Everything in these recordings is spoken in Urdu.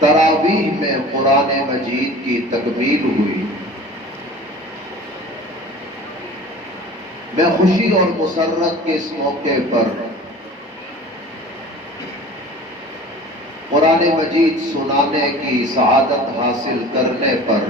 تراویح میں قرآن مجید کی تکمیل ہوئی۔ میں خوشی اور مسرت کے اس موقع پر قرآن مجید سنانے کی سعادت حاصل کرنے پر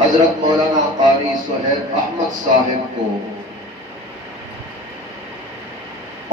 حضرت مولانا قاری سہیل احمد صاحب کو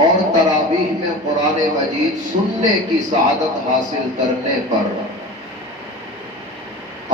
اور تراویح میں قرآن مجید سننے کی سعادت حاصل کرنے پر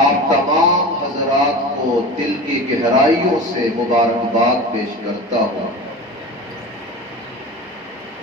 آپ تمام حضرات کو دل کی گہرائیوں سے مبارکباد پیش کرتا ہوں۔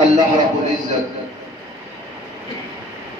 اللہ رب العزت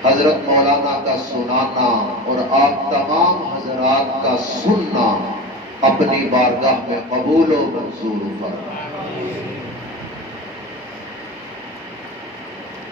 حضرت مولانا کا سنانا اور آپ تمام حضرات کا سننا اپنی بارگاہ میں قبول و منظور فرمائے۔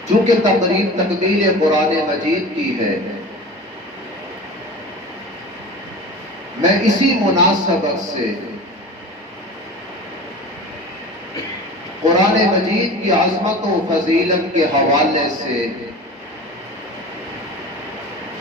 چونکہ تقریب تکمیل قرآن مجید کی ہے، میں اسی مناسبت سے قرآن مجید کی عظمت و فضیلت کے حوالے سے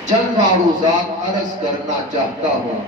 چند معروضات عرض کرنا چاہتا ہوں۔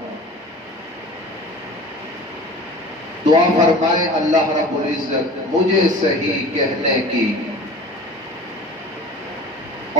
دعا فرمائے اللہ رب العزت مجھے صحیح کہنے کی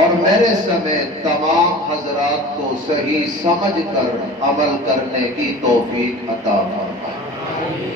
اور میرے سمیت تمام حضرات کو صحیح سمجھ کر عمل کرنے کی توفیق عطا فرمائے۔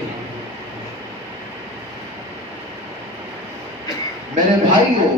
میرے بھائیوں،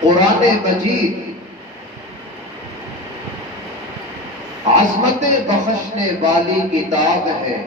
قرآن مجید عظمت بخشنے والی کتاب ہے،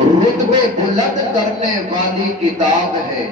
رتبے بلند کرنے والی کتاب ہے،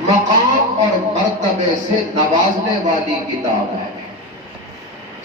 مقام اور مرتبے سے نوازنے والی کتاب ہے۔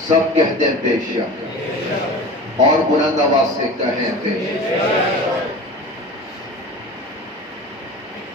سب کہتے ہیں بے شک، اور بلند آواز سے کہیں بے شک۔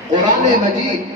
قرآن مجید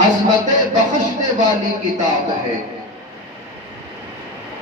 عظمت بخشنے والی کتاب ہے،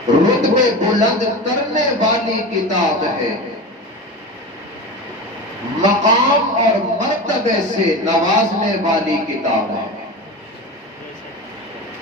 رتبے بلند کرنے والی کتاب ہے، مقام اور مرتبے سے نوازنے والی کتاب ہے۔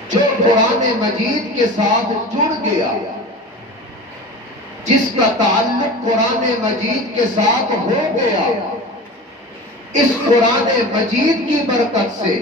جو قرآن مجید کے ساتھ جڑ گیا، جس کا تعلق قرآن مجید کے ساتھ ہو گیا، اس قرآن مجید کی برکت سے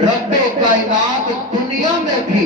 رب کائنات دنیا میں بھی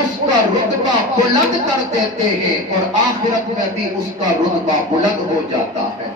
اس کا رتبہ بلند کر دیتے ہیں اور آخرت میں بھی اس کا رتبہ بلند ہو جاتا ہے۔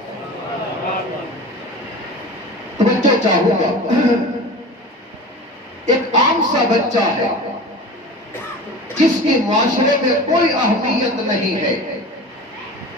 توجہ چاہوں گا، ایک عام سا بچہ ہے جس کی معاشرے میں کوئی اہمیت نہیں ہے،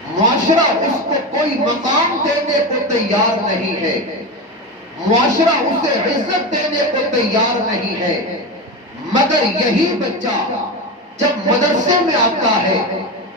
معاشرہ اس کو کوئی مقام دینے کو تیار نہیں ہے، معاشرہ اسے عزت دینے کو تیار نہیں ہے، مگر یہی بچہ جب مدرسے میں آتا ہے،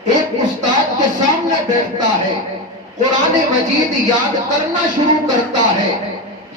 ایک استاد کے سامنے بیٹھتا ہے، قرآن مجید یاد کرنا شروع کرتا ہے،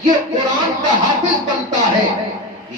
یہ قرآن کا حافظ بنتا ہے۔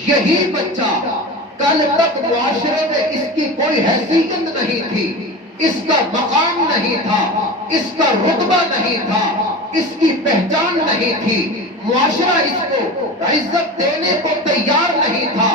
یہی بچہ کل تک معاشرے میں اس کی کوئی حیثیت نہیں تھی، اس کا مقام نہیں تھا، اس کا رتبہ نہیں تھا، اس کی پہچان نہیں تھی، معاشرہ اس کو عزت دینے کو تیار نہیں تھا،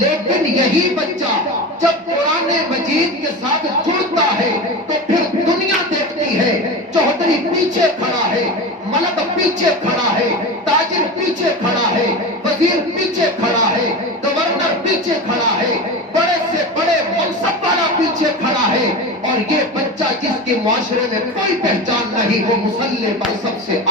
لیکن یہی بچہ جب قرآن مجید کے ساتھ جڑتا ہے تو پھر دنیا دیکھتی ہے، چوہدری پیچھے کھڑا ہے، ملک پیچھے کھڑا ہے، تاجر پیچھے کھڑا ہے، وزیر پیچھے کھڑا ہے، گورنر پیچھے کھڑا ہے، بڑے سے بڑے منصب والا پیچھے کھڑا ہے، اور یہ بچہ جس کے معاشرے میں کوئی پہچان نہیں، وہ مصلی پر سب سے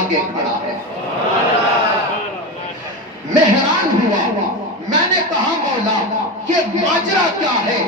آگے کھڑا ہے۔ میں حیران ہوا، میں نے کہا مولا یہ ماجرا کیا ہے؟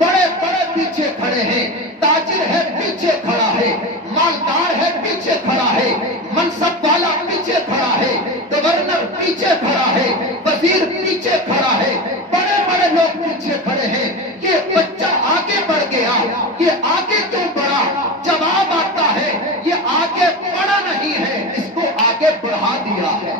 بڑے بڑے پیچھے کھڑے ہیں، تاجر ہے پیچھے کھڑا ہے، مالدار ہے پیچھے کھڑا ہے، منصب والا پیچھے کھڑا ہے، گورنر پیچھے کھڑا ہے، وزیر پیچھے کھڑا ہے، بڑے بڑے لوگ پیچھے کھڑے ہیں، یہ بچہ آگے بڑھ گیا۔ یہ آگے کیوں بڑھا؟ جواب آتا ہے یہ آگے بڑھا نہیں ہے، اس کو آگے بڑھا دیا ہے۔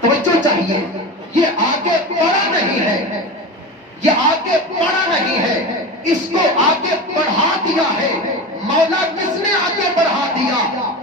توجہ چاہیے، یہ آگے بڑھا نہیں ہے، یہ آگے بڑھا نہیں ہے، اس کو آگے بڑھا دیا ہے۔ مولا کس نے آگے بڑھا دیا؟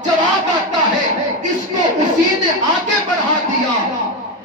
جواب آتا ہے اس کو اسی نے آگے بڑھا دیا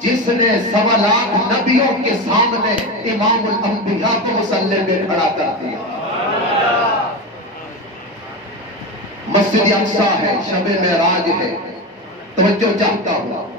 جس نے 1.25 لاکھ نبیوں کے سامنے امام الانبیاء کو مصلی پہ کھڑا کر دیا۔ مسجد اقصیٰ ہے، شب معراج ہے، توجہ چاہتا ہوں،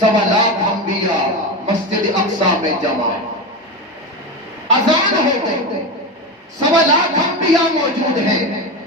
1.25 لاکھ انبیاء مسجد اقصیٰ میں جمع، اذان ہو گئی، 1.25 لاکھ انبیاء موجود ہیں۔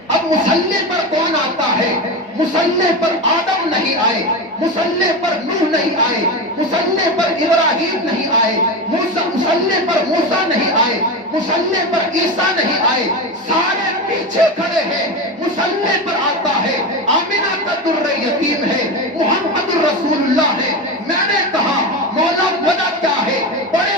اب مصلی پر کون آتا ہے؟ مصلی پر آدم نہیں آئے، مصلی پر نوح نہیں آئے، مصلی پر ابراہیم نہیں آئے، مصلی پر موسیٰ نہیں آئے، مصلی پر عیسیٰ نہیں آئے، سارے پیچھے کھڑے ہیں۔ مصلی پر آتا ہے آمنہ کا در یتیم ہے، محمد رسول اللہ ہے۔ میں نے کہا مولا وجہ کیا ہے؟ بڑے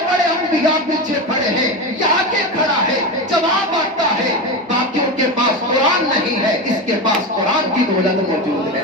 بڑے انبیاء پیچھے کھڑے ہیں، یہ آگے کھڑا ہے۔ جواب آتا ہے باقیوں کے پاس قرآن نہیں ہے، اس کے پاس قرآن کی دولت موجود ہے۔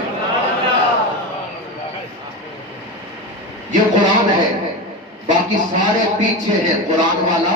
یہ قرآن ہے، باقی سارے پیچھے ہیں، قرآن والا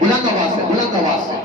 بلند آواز سے، بلند آواز سے،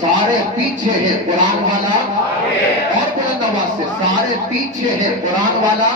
سارے پیچھے ہیں قرآن والا، اور بلند آواز سے، سارے پیچھے ہیں قرآن والا۔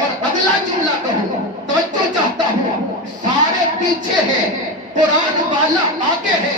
اور اگلا جملہ کہوں، توجہ چاہتا ہوں، سارے پیچھے ہیں قرآن والا آگے ہے۔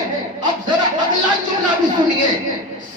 اب ذرا اگلا جملہ بھی سنیے،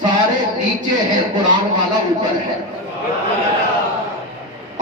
سارے نیچے ہیں قرآن والا اوپر ہے۔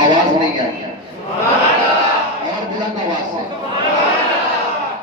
آواز نہیں آئی، اور بلند آواز سے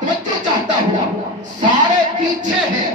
توجہ چاہتا ہوں، سارے پیچھے ہیں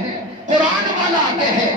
قرآن والا آگے ہے،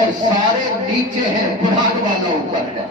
اور سارے نیچے ہیں قرآن والا اوپر ہے۔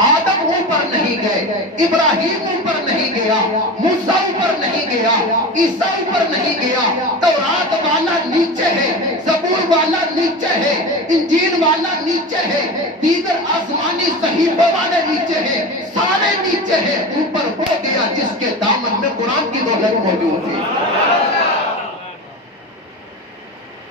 آدم اوپر نہیں گئے، ابراہیم اوپر نہیں گیا، موسیٰ اوپر نہیں گیا، عیسیٰ اوپر نہیں گیا، تورات والا نیچے ہے، زبور والا نیچے ہے، انجیل والا نیچے ہے، دیگر آسمانی صحیفوں والے نیچے ہیں، سارے نیچے ہیں، اوپر ہو گیا جس کے دامن میں قرآن کی دولت موجود تھی۔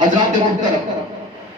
حضرات محترم،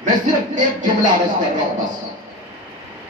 میں صرف ایک جملہ عرض کر رہا ہوں بس۔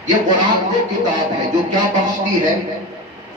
یہ قرآن وہ کتاب ہے جو کیا بخشتی ہے؟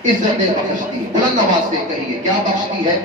عزتیں بخشتی ہے۔ بلند آواز سے کہیے، کیا بخشتی ہے؟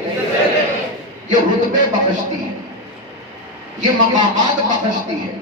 یہ رتبے بخشتی ہے، یہ مقامات بخشتی ہے،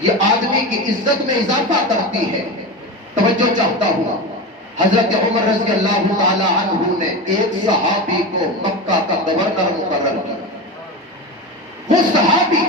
یہ آدمی کی عزت میں اضافہ کرتی ہے۔ توجہ چاہتا ہوں، حضرت عمر رضی اللہ تعالی عنہ نے ایک صحابی کو مکہ کا گورنر مقرر کیا۔ وہ صحابی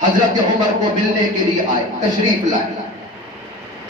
حضرت عمر کو ملنے کے لیے آئے، تشریف لائے۔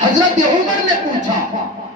حضرت عمر نے پوچھا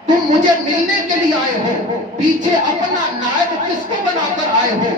تم مجھے ملنے کے لیے آئے ہو، پیچھے اپنا نائب کس کو بنا کر آئے ہو،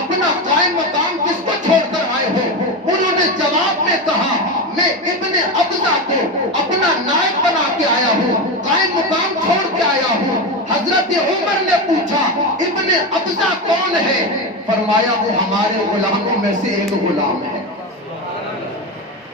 اپنا قائم مقام کس کو چھوڑ کر آئے ہو؟ انہوں نے جواب میں کہا میں ابن ابزہ کو اپنا نائب بنا کے آیا ہوں، قائم مقام چھوڑ کے آیا ہوں۔ حضرت عمر نے پوچھا ابن ابزہ کون ہے؟ فرمایا وہ ہمارے غلاموں میں سے ایک غلام ہے،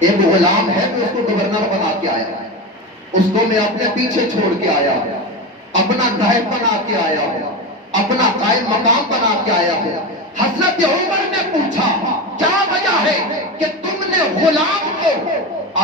ایک غلام ہے، میں اس کو گورنر بنا کے آیا، اس کو میں اپنے پیچھے چھوڑ کے آیا ہوں، اپنا نائب بنا کے آیا ہوں، اپنا قائم مقام بنا کے آیا ہوں۔ حضرت عمر نے پوچھا کیا وجہ ہے کہ تم نے غلام کو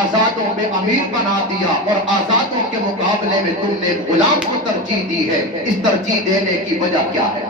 آزادوں میں امیر بنا دیا اور آزادوں کے مقابلے میں تم نے غلام کو ترجیح دی ہے؟ اس ترجیح دینے کی وجہ کیا ہے؟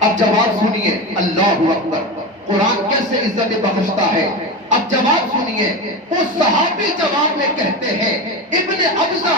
اب جواب سنیے، اللہ اکبر، قرآن کیسے عزت بخشتا ہے۔ اب جواب سنیے، وہ صحابی جواب میں کہتے ہیں ابن ابزہ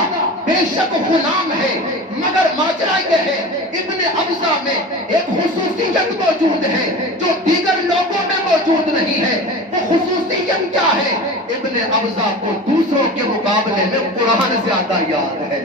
بے شک غلام ہے، مگر ماجرا یہ ہے ابن ابزہ میں ایک خصوصیت موجود ہے جو دیگر لوگوں میں موجود نہیں ہے۔ وہ خصوصیت کیا ہے؟ ابن ابزہ کو دوسروں کے مقابلے میں قرآن زیادہ یاد ہے۔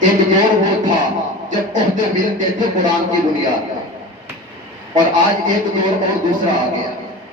ایک دور وہ تھا جب عہدے ملتے تھے قرآن کی بنیاد، اور آج ایک دور اور دوسرا آ گیا،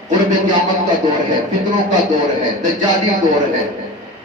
قرب قیامت کا دور ہے، فتنوں کا دور ہے، دجالی دور ہے۔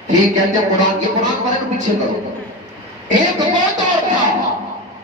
ٹھیک ہے، جب قرآن والے کو پیچھے کرو۔ ایک وہ دور تھا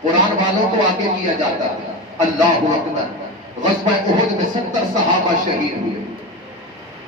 قرآن والوں کو آگے کیا جاتا تھا۔ اللہ اکبر، غزوہ احد میں 70 صحابہ شہید ہوئے،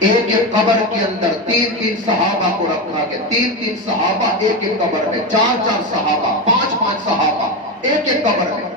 ایک ایک قبر کے اندر 3 صحابہ کو رکھا گیا، 3 صحابہ ایک ایک قبر میں، 4 صحابہ، 5 صحابہ ایک ایک قبر میں،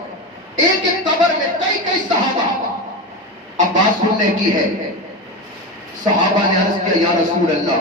ایک ایک قبر میں کئی صحابہ۔ اب بات سننے کی ہے، صحابہ نے عرض کیا یا رسول اللہ،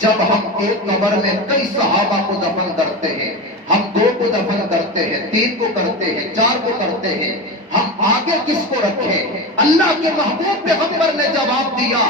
جب ہم ایک قبر میں کئی صحابہ کو دفن کرتے ہیں، ہم 2 کو دفن کرتے ہیں، 3 کو کرتے ہیں، 4 کو کرتے ہیں، ہم آگے کس کو رکھیں؟ اللہ کے محبوب پیغمبر نے جواب دیا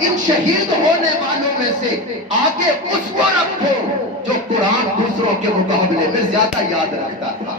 ان شہید ہونے والوں میں سے آگے اس کو رکھو جو قرآن دوسروں کے مقابلے میں زیادہ یاد رکھتا تھا،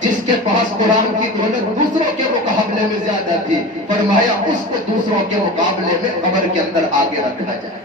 جس کے پاس قرآن کی دولت دوسروں کے مقابلے میں زیادہ تھی، فرمایا اس کو دوسروں کے مقابلے میں قبر کے اندر آگے رکھا جائے۔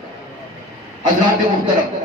حضرات محترم،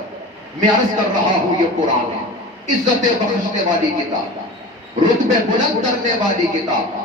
میں عرض کر رہا ہوں یہ قرآن ہے، عزتیں بخشنے والی کتاب، رتبے بلند کرنے والی کتاب،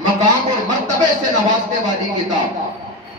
مقام اور مرتبے سے نوازنے والی کتاب۔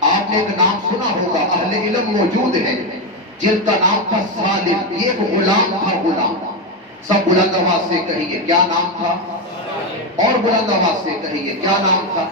آپ نے ایک نام سنا ہوگا، اہل علم موجود ہیں جن کا نام تھا سالم، یہ ایک غلام تھا، غلام۔ سب بلند آواز سے کہیے کیا نام تھا، اور بلند آواز سے کہیے کیا نام تھا۔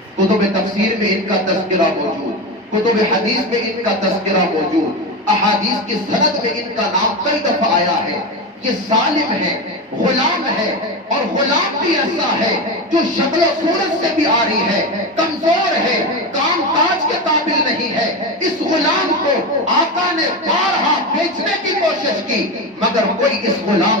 کتب تفسیر میں ان کا تذکرہ موجود، کتب حدیث میں ان کا تذکرہ موجود، احادیث کی سند میں ان کا نام کئی دفعہ آیا ہے۔ یہ سالم ہے، غلام ہے، اور غلام بھی ایسا ہے جو شکل و صورت سے بھی عاری ہے، کمزور ہے، کام کاج کے قابل نہیں ہے۔ اس غلام کو آقا نے بارہا بیچنے کی کوشش کی، مگر کوئی اس غلام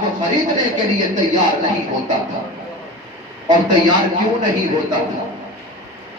کو خریدنے کے لیے تیار نہیں ہوتا تھا۔ اور تیار کیوں نہیں ہوتا تھا؟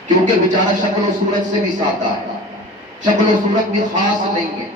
کیونکہ بیچارہ شکل و صورت سے بھی سادہ ہے، شکل و صورت بھی خاص نہیں ہے،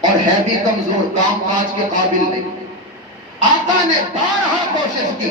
اور ہے بھی کمزور، کام کاج کے قابل نہیں۔ آقا نے بارہا کوشش کی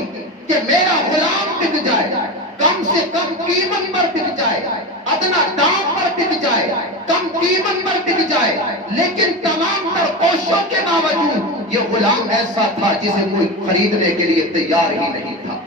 کہ میرا غلام بک جائے، کم سے کم قیمت پر بک جائے، ادنا دام پر بک جائے، کم قیمت پر بک جائے، لیکن تمام تر کوششوں کے باوجود یہ غلام ایسا تھا جسے کوئی خریدنے کے لیے تیار ہی نہیں تھا۔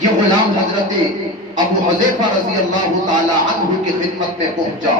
یہ غلام حضرت ابو حذیفہ رضی اللہ تعالی عنہ کی خدمت میں پہنچا۔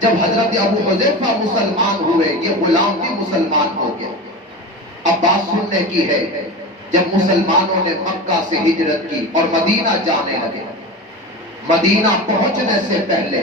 جب حضرت ابو حذیفہ مسلمان ہوئے، یہ غلام بھی مسلمان ہو گیا۔ اب بات سننے کی ہے، جب مسلمانوں نے مکہ سے ہجرت کی اور مدینہ جانے لگے، مدینہ پہنچنے سے پہلے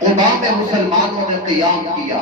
قباء میں مسلمانوں نے قیام کیا،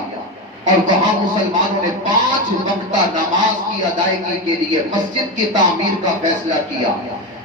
اور وہاں مسلمانوں نے 5 وقتہ نماز کی ادائیگی کے لیے مسجد کی تعمیر کا فیصلہ کیا۔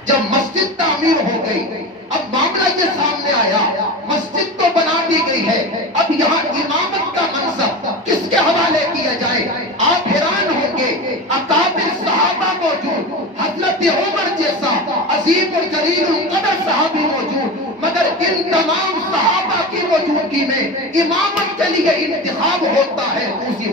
جب مسجد تعمیر ہو گئی، اب معاملہ یہ سامنے آیا، مسجد تو بنا دی گئی ہے، اب یہاں امامت کا منصب کس کے حوالے کیا جائے؟ آپ حیران ہوں گے، اکابر صحابہ موجود، حضرت عمر جیسا عظیم و جلیل القدر صحابی موجود، مگر ان تمام صحابہ کی موجودگی میں امامت کے لیے انتخاب ہوتا ہے، اسی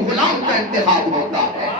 غلام کا انتخاب ہوتا ہے۔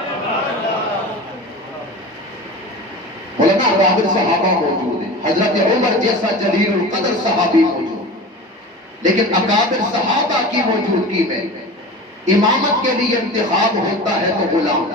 علماء اکابر صحابہ موجود ہیں، حضرت عمر جیسا جلیل القدر صحابی موجود، لیکن اکابر صحابہ کی موجودگی میں امامت کے لیے انتخاب ہوتا ہے تو غلام۔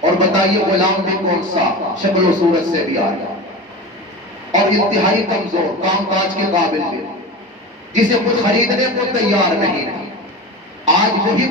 اور بتائیے غلام میں کون سا؟ شکل و صورت سے بھی آیا اور انتہائی کمزور، کام کاج کے قابل بھی، جسے کوئی خریدنے کو تیار نہیں ہے۔ آج وہی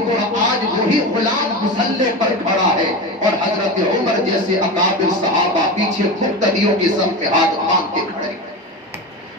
غلام مسلح پر کھڑا ہے، اور حضرت عمر جیسے اکابر صحابہ پیچھے مقتدیوں کی صف میں ہاتھ باندھ کے کھڑے۔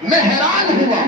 میں حیران ہوا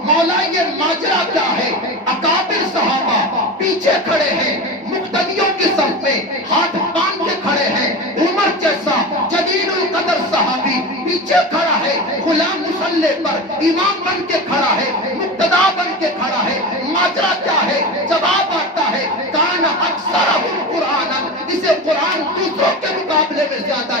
مولا یہ ماجرا کیا ہے؟ اکابر صحابہ پیچھے کھڑے ہیں، مقتدیوں کی صف میں ہاتھ باندھ کے کھڑے ہیں، عمر جیسا جلیل القدر صحابی پیچھے کھڑا ہے، غلام مسلح پر امام بن کے کھڑا ہے، مقتدا بن کے کھڑا ہے۔ ماجرا کیا ہے؟ جواب آتا ہے کان اکثرہم قرآنا، اسے قرآن دوسروں کے مقابلے میں زیادہ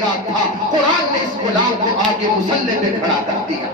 یاد تھا، قرآن نے اس غلام کو آگے مسلح پہ کھڑا کر دیا۔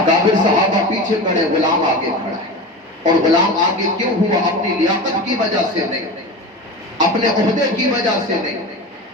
اکابر صحابہ پیچھے کھڑے، غلام آگے کھڑا ہے، اور غلام آگے کیوں ہوا؟ اپنی لیاقت کی وجہ سے نہیں، اپنے عہدے کی وجہ سے نہیں،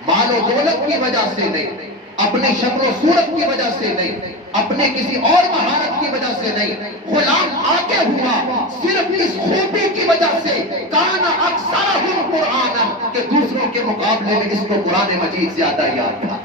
مال و دولت کی وجہ سے نہیں، اپنی شکل و صورت کی وجہ سے نہیں، اپنے کسی اور مہارت کی وجہ سے نہیں، غلام آگے ہوا صرف اس خوبی کی وجہ سے، کان اکثرہم قرآنا، کہ دوسروں کے مقابلے میں اس کو قرآن مجید زیادہ یاد تھا۔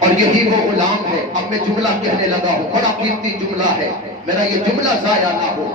اور یہی وہ غلام ہے۔ اب میں جملہ کہنے لگا ہوں، بڑا قیمتی جملہ ہے، میرا یہ جملہ ضائع نہ ہو۔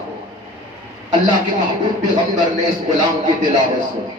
اللہ کے محبوب پیغمبر نے اس غلام کی تلاوت سنی۔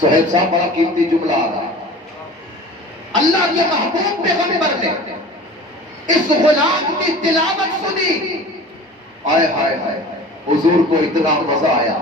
سہیل صاحب بڑا قیمتی جملہ آ رہا ہے۔ اللہ کے محبوب پیغمبر نے اس غلام کی تلاوت سنی، آئے ہائے ہائے، حضور کو اتنا مزہ آیا،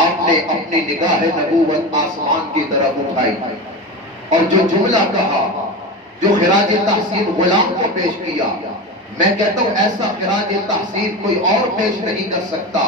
آپ نے اپنی نگاہ نبوت آسمان کی طرف اٹھائی، اور جو جملہ کہا، جو خراج تحسین غلام کو پیش کیا، میں کہتا ہوں ایسا خراج تحسین کوئی اور پیش نہیں کر سکتا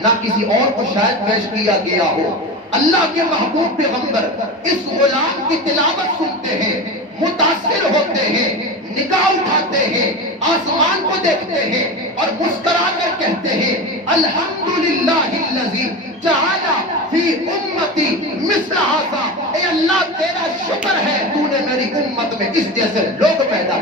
نہ کسی اور کو شاید پیش کیا گیا ہو. اللہ کے محبوب پیغمبر اس غلام کی تلاوت سنتے ہیں، متاثر ہوتے ہیں، نگاہ اٹھاتے ہیں، آسمان کو دیکھتے ہیں اور مسکرا کر کہتے ہیں الحمدللہ الذی جعل فی امتی مثل ھذا. اے اللہ تیرا شکر ہے تو نے میری امت میں اس جیسے لوگ پیدا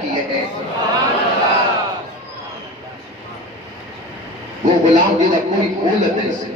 کیے ہیں. وہ غلام جنہیں کوئی مول نہیں سے،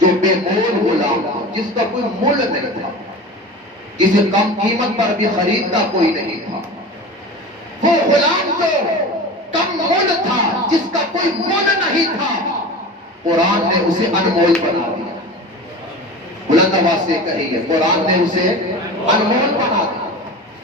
جو بے مول غلام تھا، جس کا کوئی مول نہیں تھا، کسی کم قیمت پر بھی خریدتا کوئی نہیں تھا. وہ غلام جو کم مول تھا، جس کا کوئی مول نہیں تھا، قرآن نے اسے انمول بنا دیا. بلند آواز سے کہیے، قرآن نے اسے انمول بنا دیا.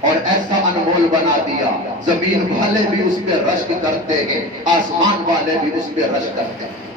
اور ایسا انمول بنا دیا زمین والے بھی اس پہ رشک کرتے ہیں، آسمان والے بھی اس پہ رشک کرتے ہیں.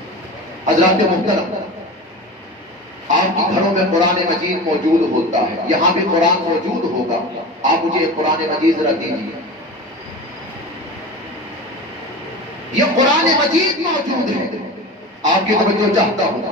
حضرات محترم، آپ کے گھروں میں قرآن مجید موجود ہوتا ہے، یہاں بھی قرآن موجود ہوگا. آپ مجھے قرآن مجید ذرا دیجیے. یہ قرآن مجید موجود ہے، آپ کی توجہ چاہتا ہوں.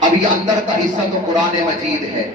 اب یہ اندر کا حصہ تو قرآن مجید ہے،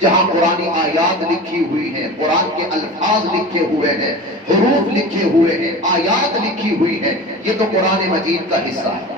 جہاں قرآنی آیات لکھی ہوئی ہیں، قرآن کے الفاظ لکھے ہوئے ہیں، حروف لکھے ہوئے ہیں، آیات لکھی ہوئی ہیں. یہ تو قرآن مجید کا حصہ ہے.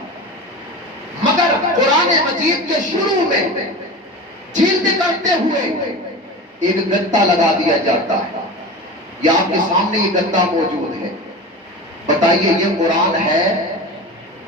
مگر قرآن مجید کے شروع میں جلد کرتے ہوئے ایک گتا لگا دیا جاتا ہے. یہ آپ کے سامنے یہ گتا موجود ہے. بتائیے یہ قرآن ہے؟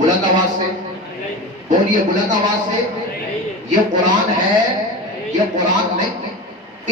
بلند آواز سے بولیے، بلند آواز سے. یہ قرآن ہے؟ یہ قرآن نہیں.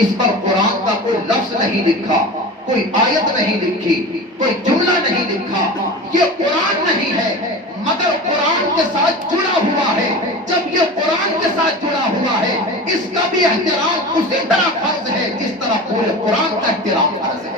اس پر قرآن کا کوئی لفظ نہیں لکھا، کوئی آیت نہیں لکھی، کوئی جملہ نہیں لکھا. یہ قرآن نہیں ہے، مگر قرآن کے ساتھ جڑا ہوا ہے. جب یہ قرآن کے ساتھ جڑا ہوا ہے، اس کا بھی احترام اسی طرح فرض ہے جس طرح پورے قرآن کا احترام فرض ہے.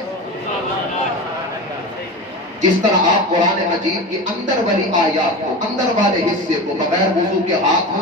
جس طرح آپ قرآن مجید کے اندر والی آیات کو، اندر والے حصے کو بغیر وضو کے ہاتھ،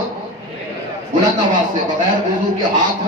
بلند آواز سے، بغیر وضو کے ہاتھ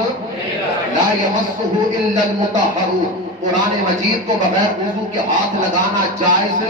لا یمسہ الا المطہرون، قرآن مجید کو بغیر وضو کے ہاتھ لگانا جائز.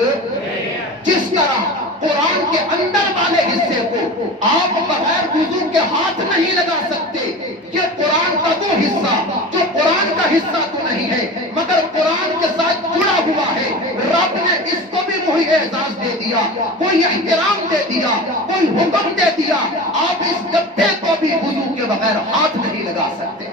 جس طرح قرآن کے اندر والے حصے کو آپ بغیر وضو کے ہاتھ نہیں لگا سکتے. یہ قرآن کا وہ حصہ جو قرآن کا حصہ تو نہیں ہے مگر قرآن کے ساتھ جڑا ہوا ہے. رب نے اس کو بھی وہی اعزاز دے دیا، کوئی احترام دے دیا، کوئی حکم دے دیا. آپ اس گتے کو بھی وضو کے بغیر ہاتھ نہیں لگا سکتے.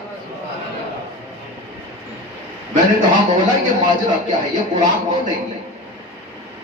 میں نے کہا مولا یہ ماجرا کیا ہے؟ یہ قرآن تو نہیں ہے.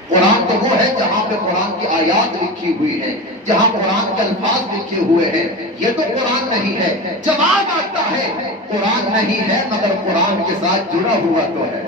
قرآن تو وہ ہے جہاں پہ قرآن کی آیات لکھی ہوئی ہیں، جہاں قرآن کے الفاظ لکھے ہوئے ہیں. یہ تو قرآن نہیں ہے. جواب آتا ہے قرآن نہیں ہے مگر قرآن کے ساتھ جڑا ہوا تو ہے.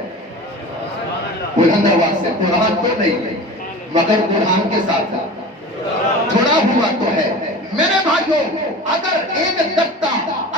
بلند آواز سے، قرآن تو نہیں ہے مگر قرآن کے ساتھ جڑا ہوا تو ہے. میرے بھائیوں، اگر ایک گتا،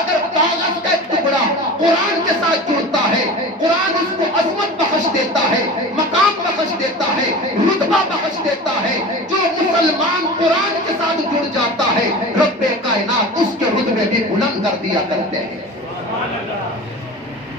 اگر کاغذ کا ایک ٹکڑا قرآن کے ساتھ جڑتا ہے، قرآن اس کو عظمت بخش دیتا ہے، مقام بخش دیتا ہے، رتبہ بخش دیتا ہے. جو مسلمان قرآن کے ساتھ جڑ جاتا ہے، رب کائنات اس کے رتبے بھی بلند کر دیا کرتے ہیں.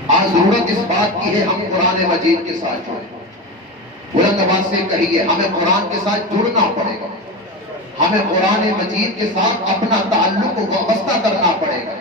آج ضرورت اس بات کی ہے ہم قرآن مجید کے ساتھ جڑیں. بلند آواز سے کہیے، ہمیں قرآن کے ساتھ جڑنا پڑے گا. ہمیں قرآن مجید کے ساتھ اپنا تعلق وابستہ کرنا پڑے گا.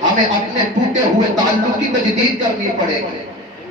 ہمیں اپنے ٹوٹے ہوئے تعلق کی تجدید کرنی پڑے گی.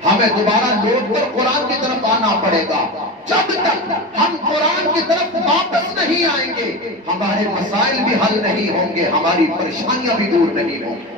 ہمیں دوبارہ لوٹ کر قرآن کی طرف آنا پڑے گا. جب تک ہم قرآن کی طرف واپس نہیں آئیں گے، ہمارے مسائل بھی حل نہیں ہوں گے، ہماری پریشانیاں بھی دور نہیں ہوں گی.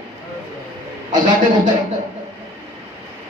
حضرات محترم،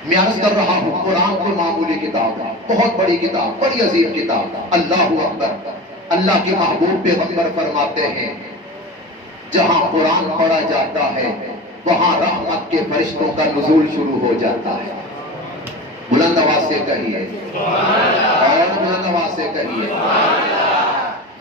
میں عرض کر رہا ہوں قرآن کوئی معمولی کتاب ہے، بہت بڑی کتاب، بڑی عظیم کتاب. اللہ اکبر. اللہ کے محبوب پیغمبر فرماتے ہیں جہاں قرآن پڑھا جاتا ہے وہاں رحمت کے فرشتوں کا نزول شروع ہو جاتا ہے. بلند آواز سے کہیے، اور بلند آواز سے کہیے.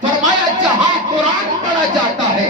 فرمایا جہاں قرآن پڑھا جاتا ہے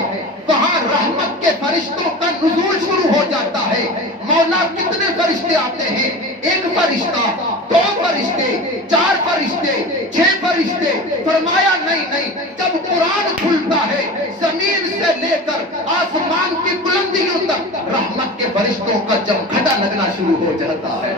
وہاں رحمت کے فرشتوں کا نزول شروع ہو جاتا ہے. مولا کتنے فرشتے آتے ہیں؟ ایک فرشتہ، دو فرشتے، چار فرشتے، 6 فرشتے. فرمایا نہیں، جب قرآن کھلتا ہے زمین سے لے کر آسمان کی بلندیوں تک رحمت کے فرشتوں کا جمگھٹا لگنا شروع ہو جاتا ہے.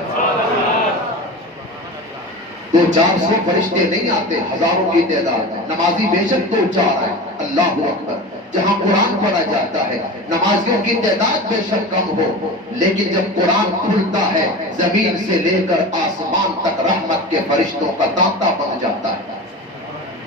200-400 فرشتے نہیں آتے، ہزاروں کی تعداد ہے۔ نمازی بے شک 2-4 ہے، اللہ اکبر۔ جہاں قرآن پڑھا جاتا ہے نمازیوں کی تعداد بے شک کم ہو، لیکن جب قرآن کھلتا ہے زمین سے لے کر آسمان تک رحمت کے فرشتوں کا تانتا بن جاتا ہے۔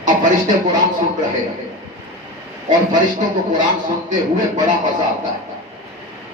اب فرشتے قرآن سن رہے ہیں اور فرشتوں کو قرآن سنتے ہوئے بڑا مزہ آتا ہے۔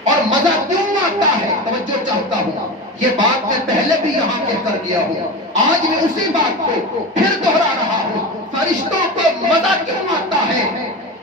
اور مزہ کیوں آتا ہے؟ توجہ چاہتا ہوں، یہ بات میں پہلے بھی یہاں کہہ کر گیا ہوں، آج میں اسی بات کو پھر دہرا رہا ہوں۔ فرشتوں کو مزہ کیوں آتا ہے؟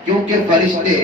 کیونکہ فرشتے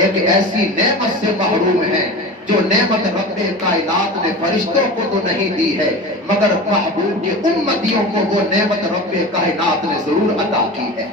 ایک ایسی نعمت سے محروم ہیں جو نعمت رب کائنات نے فرشتوں کو تو نہیں دی ہے، مگر محبوب کے امتیوں کو وہ نعمت رب کائنات نے ضرور عطا کی ہے۔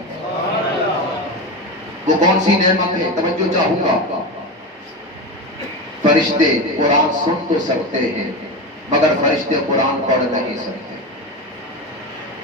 وہ کون سی نعمت ہے؟ توجہ چاہوں گا۔ فرشتے قرآن سن تو سکتے ہیں مگر فرشتے قرآن پڑھ نہیں سکتے۔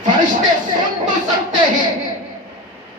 فرشتے سن تو سکتے ہیں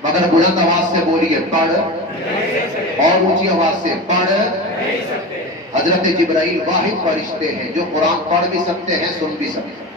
مگر بلند آواز سے بولیے پڑھ، اور اونچی آواز سے پڑھ نہیں سکتے۔ حضرت جبرائیل واحد فرشتے ہیں جو قرآن پڑھ بھی سکتے ہیں، سن بھی سکتے ہیں۔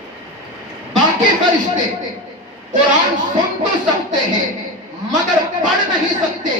باقی فرشتے قرآن سن تو سکتے ہیں مگر پڑھ نہیں سکتے۔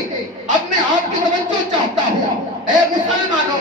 اب میں آپ کی توجہ چاہتا ہوں، اے مسلمانوں،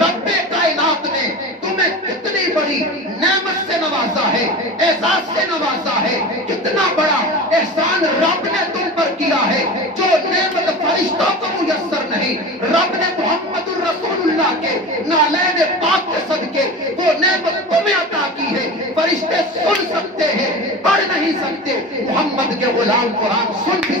رب کائنات نے تمہیں کتنی بڑی نعمت سے نوازا ہے، اعزاز سے نوازا ہے۔ کتنا بڑا احسان رب نے تم پر کیا ہے، جو نعمت فرشتوں کو میسر نہیں۔ رب نے محمد الرسول اللہ کے نالین پاک کے صدقے وہ نعمت تمہیں عطا کی ہے۔ فرشتے سن سکتے ہیں، پڑھ نہیں سکتے۔ محمد کے غلام قرآن سن بھی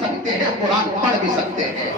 سکتے ہیں، قرآن پڑھ بھی سکتے ہیں۔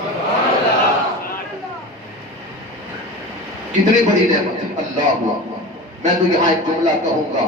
کتنی بڑی نعمت ہے، اللہ اکبر۔ میں تو یہاں ایک جملہ کہوں گا،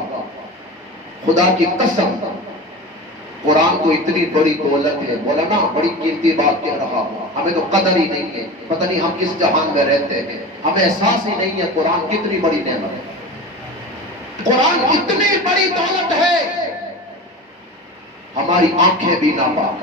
خدا کی قسم، قرآن تو اتنی بڑی دولت ہے، مولانا بڑی قیمتی بات کہہ رہا ہوں، ہمیں تو قدر ہی نہیں ہے، پتہ نہیں ہم کس جہان میں رہتے ہیں، ہمیں احساس ہی نہیں ہے قرآن کتنی بڑی نعمت ہے۔ قرآن اتنی بڑی دولت ہے، ہماری آنکھیں بھی ناپاک،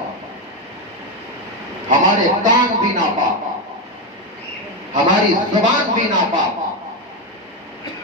ہمارے کان بھی ناپاک، ہماری زبان بھی ناپاک،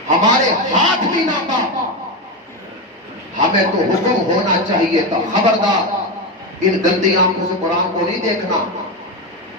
ہمارے ہاتھ بھی ناپاک۔ ہمیں تو حکم ہونا چاہیے تھا، خبردار ان گندی آنکھوں سے قرآن کو نہیں دیکھنا۔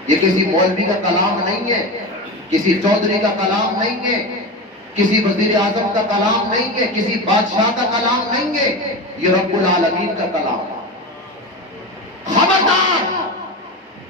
یہ کسی مولوی کا کلام نہیں ہے، کسی چودھری کا کلام نہیں ہے، کسی وزیر اعظم کا کلام نہیں ہے، کسی بادشاہ کا کلام نہیں ہے، یہ رب العالمین کا کلام ہے۔ خبردار،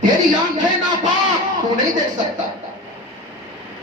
تیری آنکھیں ناپاک، تو نہیں دیکھ سکتا۔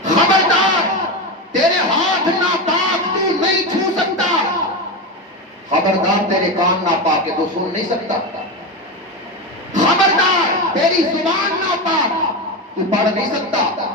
خبردار، تیرے ہاتھ ناپاک، تو نہیں چھو سکتا۔ خبردار، تیرے کان ناپاک ہے، تو سن نہیں سکتا۔ خبردار، تیری زبان ناپاک، تو پڑھ نہیں سکتا۔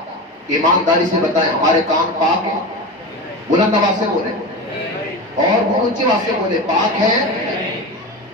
ایمانداری سے بتائیں، ہمارے کان پاک ہیں؟ بلند آواز سے بولے اور اونچی آواز سے بولے، پاک ہے؟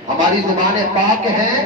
ہماری زبانیں پاک ہیں؟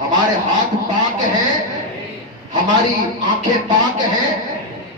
ہمارے ہاتھ پاک ہیں؟ ہماری آنکھیں پاک ہیں؟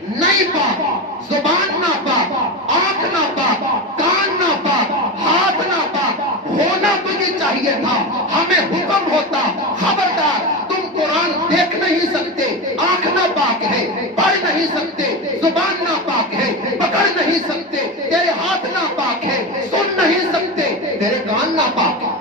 نہیں پاک۔ زبان نہ پاک، آنکھ نہ پاک، کان نہ پاک، ہاتھ نہ پاک، ہونا تو یہ چاہیے تھا، ہمیں حکم ہوتا، خبردار، تم قرآن دیکھ نہیں سکتے، آنکھ نہ پاک ہے، پڑھ نہیں سکتے، زبان نہ پاک ہے، پکڑ نہیں سکتے، تیرے ہاتھ نہ پاک ہے، سن نہیں سکتے، تیرے کان نہ پاک ہے،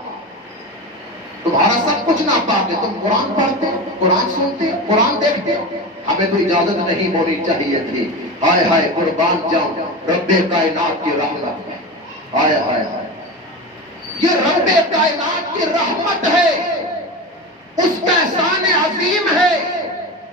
تمہارا سب کچھ ناپاک ہے، تم قرآن پڑھتے، قرآن سنتے، قرآن دیکھتے۔ ہمیں تو اجازت نہیں ہونی چاہیے تھی۔ ہائے ہائے، قربان جاؤں رب کائنات کی رحمت ہے، ہائے ہائے ہائے، یہ رب کائنات کی رحمت ہے، اس کا احسان عظیم ہے۔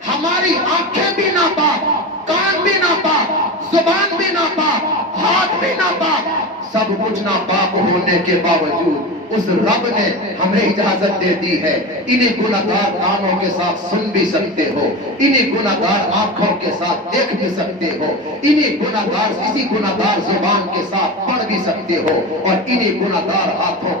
ہماری آنکھیں بھی ناپاک، کان بھی ناپاک، زبان بھی ناپاک، ہاتھ بھی ناپاک، سب کچھ ناپاک ہونے کے باوجود اس رب نے ہمیں اجازت دے دی ہے، انہی گناہگار کانوں کے ساتھ سن بھی سکتے ہو، انہی گناہگار آنکھوں کے ساتھ دیکھ بھی سکتے ہو، انہی گناہگار اسی گناہگار زبان کے ساتھ پڑھ بھی سکتے ہو، اور انہی گناہگار ہاتھوں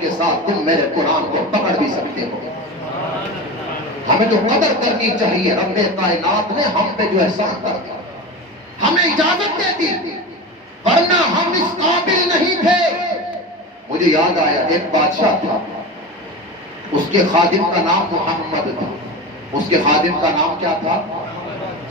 کے ساتھ تم میرے قرآن کو پکڑ بھی سکتے ہو۔ ہمیں تو قدر کرنی چاہیے، رب کائنات نے ہم پہ جو احسان کر دیا، ہمیں اجازت دے دی، ورنہ ہم اس قابل نہیں تھے۔ مجھے یاد آیا، ایک بادشاہ تھا، اس کے خادم کا نام محمد تھا۔ اس کے خادم کا نام کیا تھا؟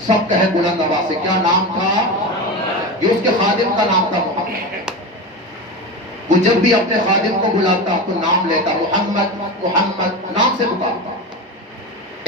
سب کہیں بلند آواز سے، کیا نام تھا؟ یہ اس کے خادم کا نام تھا، محمد۔ وہ جب بھی اپنے خادم کو بلاتا تو نام لیتا، محمد محمد نام سے پکارتا۔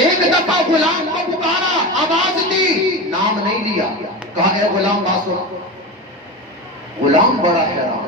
ایک دفعہ غلام کو پکارا، آواز دی، نام نہیں لیا، کہا اے غلام بات سن۔ غلام بڑا حیران،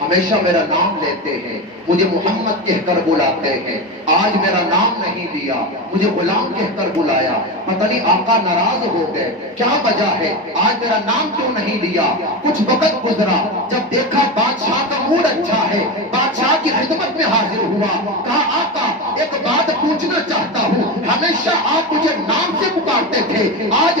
ہمیشہ میرا نام لیتے ہیں، مجھے محمد کہہ کر بلاتے ہیں، آج میرا نام نہیں لیا، مجھے غلام کہہ کر بلایا، پتہ نہیں آقا ناراض ہو گئے، کیا وجہ ہے، آج میرا نام کیوں نہیں لیا؟ کچھ وقت گزرا، جب دیکھا بادشاہ کا موڈ اچھا ہے، بادشاہ کی خدمت میں حاضر ہوا، کہا آقا ایک بات پوچھنا چاہتا ہوں، ہمیشہ آپ مجھے نام سے پکارتے تھے، آج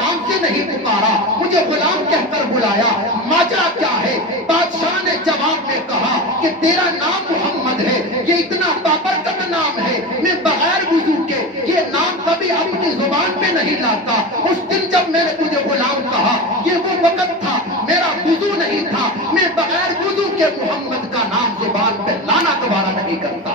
نام سے نہیں پکارا، مجھے غلام کہہ کر بلایا، ماجرا کیا ہے؟ بادشاہ نے جواب میں کہا کہ تیرا نام محمد ہے، یہ اتنا بابرکت نام ہے، میں بغیر وضو کے یہ نام کبھی اپنی زبان پہ نہیں لاتا۔ اس دن جب میں نے تجھے غلام کہا، یہ وہ وقت تھا میرا وضو نہیں تھا، میں بغیر وضو کے محمد کا نام زبان پہ لانا دوبارہ نہیں کرتا۔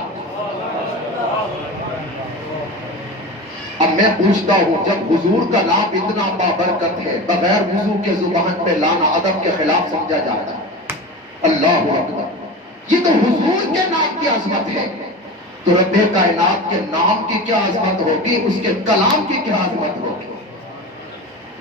اب میں پوچھتا ہوں، جب حضور کا نام اتنا بابرکت ہے، بغیر وضو کے زبان پہ لانا ادب کے خلاف سمجھا جاتا ہے۔ اللہ اکبر، یہ تو حضور کے نام کی عظمت ہے، تو رب کائنات کے نام کی کیا عظمت ہوگی، اس کے کلام کی کیا عظمت ہوگی۔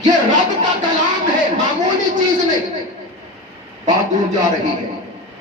یہ رب کا کلام ہے، معمولی چیز نہیں۔ بات دور جا رہی ہے،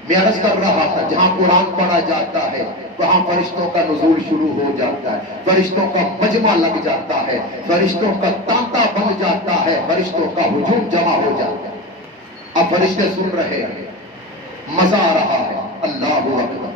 میں عرض کر رہا تھا جہاں قرآن پڑھا جاتا ہے وہاں فرشتوں کا نزول شروع ہو جاتا ہے، فرشتوں کا مجمع لگ جاتا ہے، فرشتوں کا تانتا بن جاتا ہے، فرشتوں کا ہجوم جمع ہو جاتا ہے۔ اب فرشتے سن رہے ہیں، مزہ آ رہا ہے، اللہ اکبر۔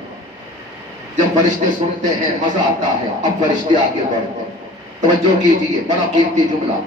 جب فرشتے سنتے ہیں مزہ آتا ہے، اب فرشتے آگے بڑھتے ہیں۔ توجہ کیجئے، بڑا قیمتی جملہ،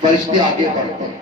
فرشتے آگے بڑھتے ہیں۔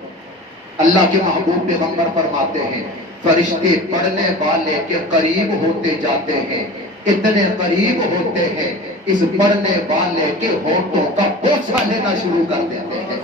اللہ کے محبوب پیغمبر فرماتے ہیں فرشتے پڑھنے والے کے قریب ہوتے جاتے ہیں، اتنے قریب ہوتے ہیں اس پڑھنے والے کے ہونٹوں کا بوسہ لینا شروع کر دیتے ہیں۔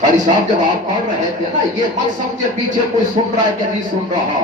قاری صاحب جب آپ پڑھ رہے تھے نا، یہ مت سمجھے پیچھے کوئی سن رہا ہے کہ نہیں سن رہا،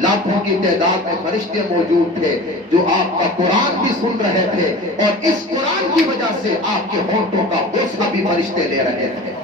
لاکھوں کی تعداد میں فرشتے موجود تھے جو آپ کا قرآن بھی سن رہے تھے، اور اس قرآن کی وجہ سے آپ کے ہونٹوں کا بوسہ بھی فرشتے لے رہے تھے۔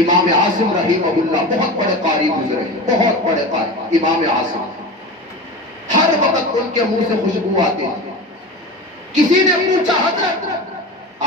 امام عاصم رحمہ اللہ بہت بڑے قاری گزرے، بہت بڑے قاری، امام عاصم، ہر وقت ان کے منہ سے خوشبو آتی تھی۔ کسی نے پوچھا حضرت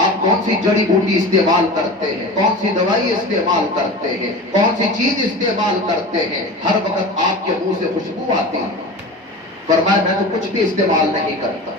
آپ کون سی جڑی بوٹی استعمال کرتے ہیں، کون سی دوائی استعمال کرتے ہیں، کون سی چیز استعمال کرتے ہیں، ہر وقت آپ کے منہ سے خوشبو آتی ہے؟ فرمایا میں تو کچھ بھی استعمال نہیں کرتا،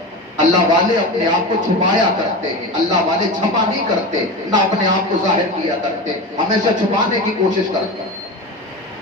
اللہ والے اپنے آپ کو چھپایا کرتے ہیں، اللہ والے چھپا نہیں کرتے، نہ اپنے آپ کو ظاہر کیا کرتے، ہمیشہ چھپانے کی کوشش کرتے ہیں۔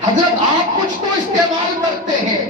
حضرت آپ کچھ تو استعمال کرتے ہیں،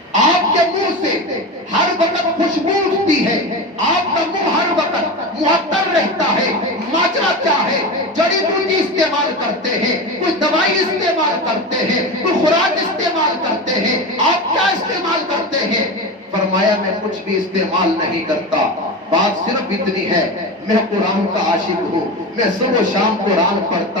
آپ کے منہ سے ہر وقت خوشبو اٹھتی ہے، آپ کا منہ ہر وقت معطر رہتا ہے، ماجرا کیا ہے؟ جڑی بوٹی استعمال کرتے ہیں، کوئی دوائی استعمال کرتے ہیں، کوئی خوراک استعمال کرتے ہیں، آپ کیا استعمال کرتے ہیں؟ فرمایا میں کچھ بھی استعمال نہیں کرتا، بات صرف اتنی ہے میں قرآن کا عاشق ہوں، میں صبح و شام قرآن پڑھتا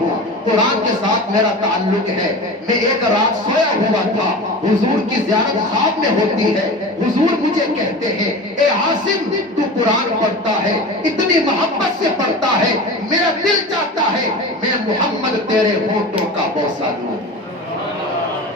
ہوں، قرآن کے ساتھ میرا تعلق ہے۔ میں ایک رات سویا ہوا تھا، حضور کی زیارت خواب میں ہوتی ہے، حضور مجھے کہتے ہیں اے عاصم تو قرآن پڑھتا ہے، اتنی محبت سے پڑھتا ہے، میرا دل چاہتا ہے میں محمد تیرے ہونٹوں کا بوسہ لوں۔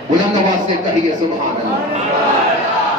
بلند آواز سے کہیے سبحان اللہ۔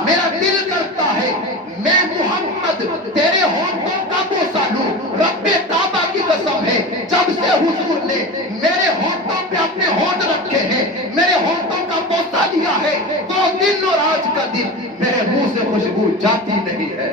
میرا دل کرتا ہے میں محمد تیرے ہونٹوں کا بوسہ لوں۔ رب کعبہ کی قسم ہے جب سے حضور نے میرے ہونٹوں پہ اپنے ہونٹ رکھے ہیں، میرے ہونٹوں کا بوسہ لیا ہے، وہ دن اور آج کا دن میرے منہ سے خوشبو جاتی نہیں ہے۔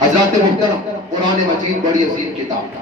حضرات محترم، قرآن مجید بڑی عظیم کتاب،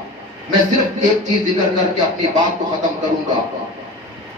میں صرف ایک چیز ذکر کر کے اپنی بات کو ختم کروں گا۔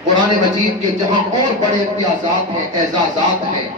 قرآن مجید کے جہاں اور بڑے امتیازات ہیں، اعزازات ہیں،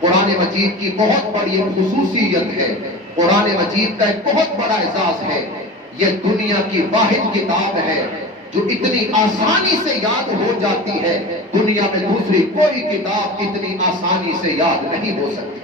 قرآن مجید کی بہت بڑی خصوصیت ہے، قرآن مجید کا ایک بہت بڑا اعزاز ہے، یہ دنیا کی واحد کتاب ہے جو اتنی آسانی سے یاد ہو جاتی ہے، دنیا میں دوسری کوئی کتاب اتنی آسانی سے یاد نہیں ہو سکتی۔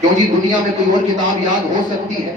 کیوں جی دنیا میں کوئی اور کتاب یاد ہو سکتی ہے؟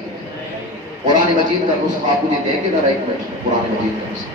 قرآن مجید کا نسخہ آپ مجھے دیں گے ذرا ایک منٹ، قرآن مجید کا نسخہ۔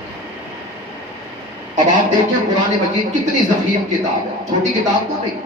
اب آپ دیکھیں قرآن مجید کتنی ضخیم کتاب ہے، چھوٹی کتاب تو نہیں،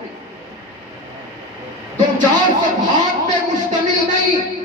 2-4 صفحات پہ مشتمل نہیں،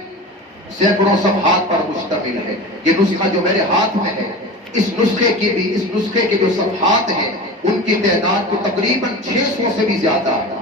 سینکڑوں صفحات پر مشتمل ہے۔ یہ نسخہ جو میرے ہاتھ میں ہے اس نسخے کے جو صفحات ہیں ان کی تعداد تو تقریباً 600 سے بھی زیادہ ہے.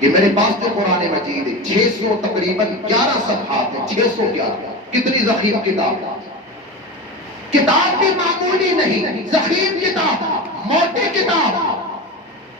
یہ میرے پاس جو قرآن مجید ہے 600 تقریباً 11 صفحات ہیں. 611 کتنی ضخیم کتاب ہے. کتاب بھی معمولی نہیں، ضخیم کتاب، موٹی کتاب.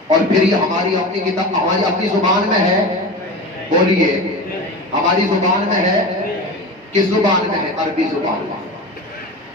اور پھر یہ ہماری اپنی کتاب ہماری اپنی زبان میں ہے. بولیے ہماری زبان میں ہے، کس زبان میں ہے؟ عربی زبان میں.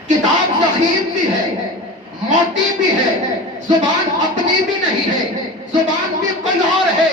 کتاب ضخیم بھی ہے، موٹی بھی ہے، زبان اپنی بھی نہیں ہے، زبان بھی کوئی اور ہے،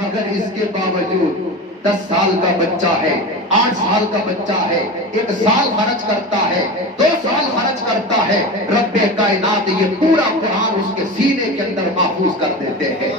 مگر اس کے باوجود 10 سال کا بچہ ہے، 8 سال کا بچہ ہے، 1 سال خرچ کرتا ہے، 2 سال خرچ کرتا ہے، رب کائنات یہ پورا قرآن اس کے سینے کے اندر محفوظ کر دیتے ہیں.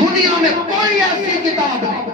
دنیا میں کوئی ایسی کتاب نہیں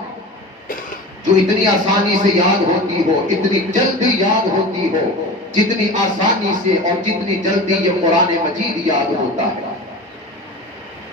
جو اتنی آسانی سے یاد ہوتی ہو، اتنی جلدی یاد ہوتی ہو، جتنی آسانی سے اور جتنی جلدی یہ قرآن مجید یاد ہوتا ہے.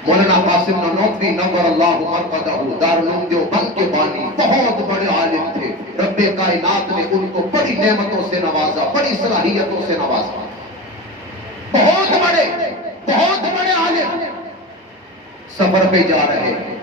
مولانا قاسم نانوتوی نور اللہ مرقدہ دارالعلوم دیوبند کے بانی بہت بڑے عالم تھے. رب کائنات نے ان کو بڑی نعمتوں سے نوازا، بڑی صلاحیتوں سے نوازا. بہت بڑے عالم سفر پہ جا رہے ہیں.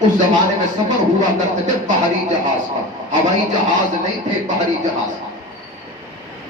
اس زمانے میں سفر ہوا کرتے تھے بحری جہاز پر، ہوائی جہاز نہیں تھے، بحری جہاز.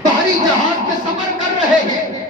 بحری جہاز پہ سفر کر رہے ہیں.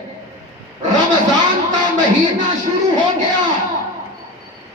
رمضان کا مہینہ شروع ہو گیا.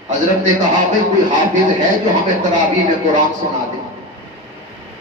حضرت نے کہا بھئی کوئی حافظ ہے جو ہمیں تراویح میں قرآن سنا دے.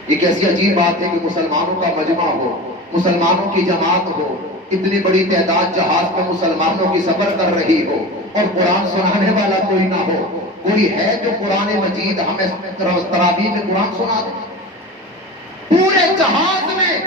یہ کیسی عجیب بات ہے کہ مسلمانوں کا مجمع ہو، مسلمانوں کی جماعت ہو، اتنی بڑی تعداد جہاز پہ مسلمانوں کی سفر کر رہی ہو اور قرآن سنانے والا کوئی نہ ہو. کوئی ہے جو قرآن مجید ہمیں تراویح میں قرآن سنا دے؟ پورے جہاز میں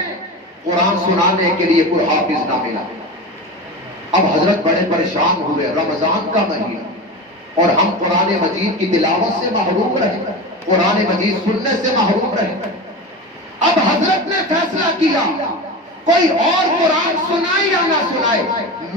قرآن سنانے کے لیے کوئی حافظ نہ ملا. اب حضرت بڑے پریشان ہوئے. رمضان کا مہینہ اور ہم قرآن مجید کی تلاوت سے محروم رہے، قرآن مجید سننے سے محروم رہے. اب حضرت نے فیصلہ کیا کوئی اور قرآن سنائے یا نہ سنائے،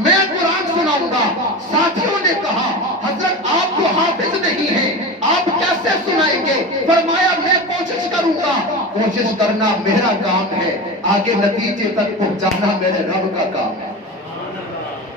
میں قرآن سناؤں گا. ساتھیوں نے کہا حضرت آپ تو حافظ نہیں ہیں، آپ کیسے سنائیں گے؟ فرمایا میں کوشش کروں گا. کوشش کرنا میرا کام ہے، آگے نتیجے تک پہنچانا میرے رب کا کام ہے.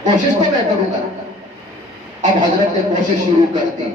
کوشش تو میں کروں گا. اب حضرت نے کوشش شروع کر دی.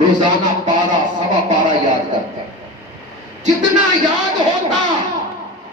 روزانہ پارہ سوا پارہ یاد کرتے، جتنا یاد ہوتا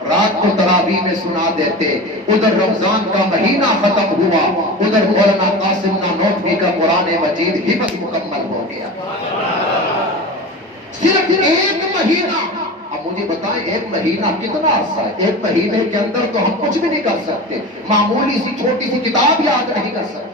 رات کو تراویح میں سنا دیتے. ادھر رمضان کا مہینہ ختم ہوا، ادھر مولانا قاسم نانوتوی کا قرآن مجید حفظ مکمل ہو گیا. صرف 1 مہینہ. اب مجھے بتائیں 1 مہینہ کتنا عرصہ ہے؟ 1 مہینے کے اندر تو ہم کچھ بھی نہیں کر سکتے، معمولی سی چھوٹی سی کتاب یاد نہیں کر سکتے.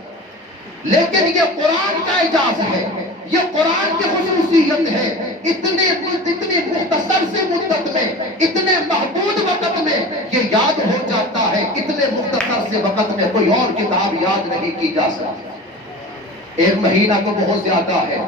لیکن یہ قرآن کا اعجاز ہے، یہ قرآن کی خصوصیت ہے. اتنی مختصر سی مدت میں، اتنے محدود وقت میں یہ یاد ہو جاتا ہے. اتنے مختصر سے وقت میں کوئی اور کتاب یاد نہیں کی جا سکتی. 1 مہینہ تو بہت زیادہ ہے.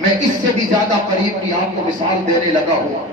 میں اس سے بھی زیادہ قریب کی آپ کو مثال دینے لگا ہوں.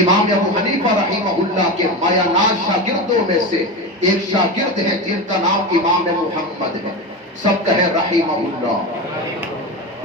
امام ابو حنیفہ رحمہ اللہ کے مایہ ناز شاگردوں میں سے ایک شاگرد ہے جن کا نام امام محمد ہے. سب کہے رحمہ اللہ.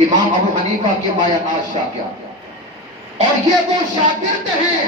امام ابو حنیفہ کے مایہ ناز شاگرد، اور یہ وہ شاگرد ہیں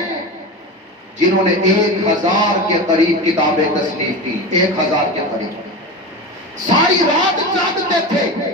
جنہوں نے 1000 کے قریب کتابیں تصنیف کی. 1000 کے قریب. ساری رات جاگتے تھے،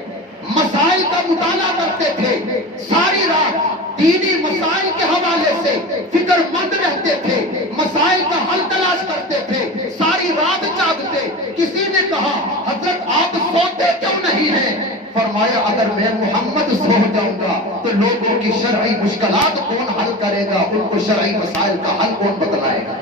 مسائل کا مطالعہ کرتے تھے. ساری رات دینی مسائل کے حوالے سے فکر مند رہتے تھے، مسائل کا حل تلاش کرتے تھے. ساری رات جاگتے. کسی نے کہا حضرت آپ سوتے کیوں نہیں ہیں؟ فرمایا اگر میں محمد سو جاؤں گا تو لوگوں کی شرعی مشکلات کون حل کرے گا، ان کو شرعی مسائل کا حل کون بتلائے گا.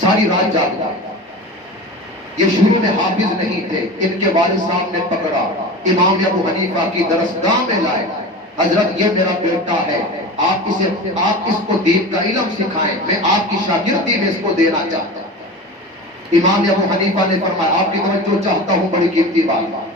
ساری رات جاگتا. یہ شروع میں حافظ نہیں تھے. ان کے والد صاحب نے پکڑا، امام ابو حنیفہ کی درسگاہ میں لائے. حضرت یہ میرا بیٹا ہے، آپ اس کو دین کا علم سکھائیں، میں آپ کی شاگردی میں اس کو دینا چاہتا ہوں. امام ابو حنیفہ نے فرمایا آپ کی توجہ چاہتا ہوں، بڑی قیمتی بات.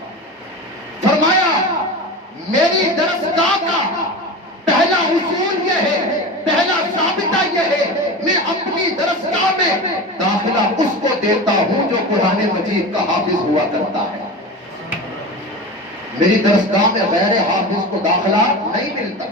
فرمایا میری درسگاہ کا پہلا اصول یہ ہے، پہلا ضابطہ یہ ہے، میں اپنی درسگاہ میں داخلہ اس کو دیتا ہوں جو قرآن مجید کا حافظ ہوا کرتا ہے. میری درسگاہ میں غیر حافظ کو داخلہ نہیں ملتا.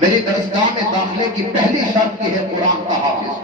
میری درسگاہ میں داخلے کی پہلی شرط یہ ہے قرآن کا حافظ.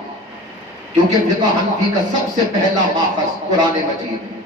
کیونکہ فقہ حنفی کا سب سے پہلا ماخذ قرآن مجید ہے،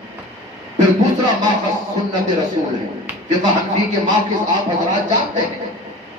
پھر دوسرا ماخذ سنت رسول ہے۔ فقہ حنفی کے ماخذ آپ حضرات جانتے ہیں،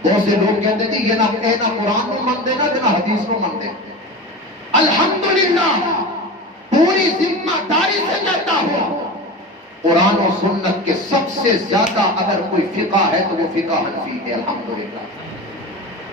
بہت سے لوگ کہتے تھے یہ نہ قرآن کو من دینا کہ نہ حدیث کو من دینا۔ الحمدللہ پوری ذمہ داری سے کہتا ہوں، قرآن و سنت کے سب سے زیادہ اگر کوئی فقہ ہے تو وہ فقہ حنفی ہے۔ الحمدللہ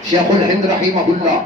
شیخ الہند رحمہ اللہ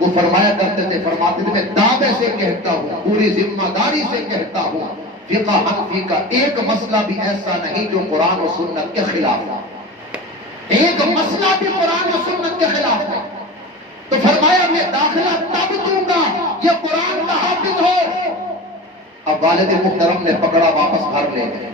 وہ فرمایا کرتے تھے، فرماتے تھے میں دعوے سے کہتا ہوں، پوری ذمہ داری سے کہتا ہوں، فقہ حنفی کا ایک مسئلہ بھی ایسا نہیں جو قرآن و سنت کے خلاف ہے، ایک مسئلہ بھی قرآن و سنت کے خلاف ہے۔ تو فرمایا میں داخلہ تب دوں گا یہ قرآن کا حافظ ہو۔ اب والد محترم نے پکڑا، واپس گھر لے گئے،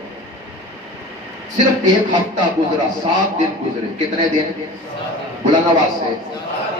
صرف ایک ہفتہ گزرا، 7 دن گزرے۔ کتنے دن؟ بلند آواز سے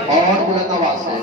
اور بلند آواز سے،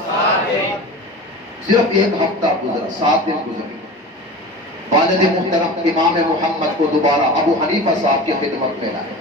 صرف ایک ہفتہ گزرا، 7 دن گزرے۔ والد محترم امام محمد کو دوبارہ ابو حنیفہ صاحب کی خدمت میں لائے۔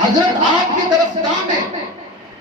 حضرت آپ کی طرف کام ہے،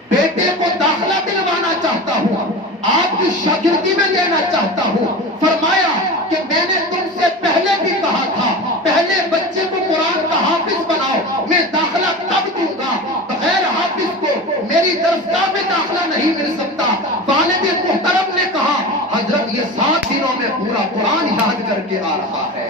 بیٹے کو داخلہ دلوانا چاہتا ہوں، آپ کی شاگردی میں لینا چاہتا ہوں۔ فرمایا کہ میں نے تم سے پہلے بھی کہا تھا پہلے بچے کو قرآن کا حافظ بناؤ، میں داخلہ تب دوں گا، بغیر حافظ کو میری درسگاہ میں داخلہ نہیں مل سکتا۔ والد محترم نے کہا حضرت یہ 7 دنوں میں پورا قرآن یاد کر کے آ رہا ہے،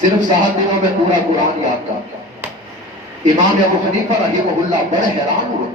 صرف 7 دنوں میں پورا قرآن یاد کر کے۔ امام ابو حنیفہ رحمہ اللہ بڑے حیران ہوئے،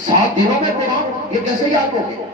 7 دنوں میں قرآن یہ کیسے یاد ہو گیا؟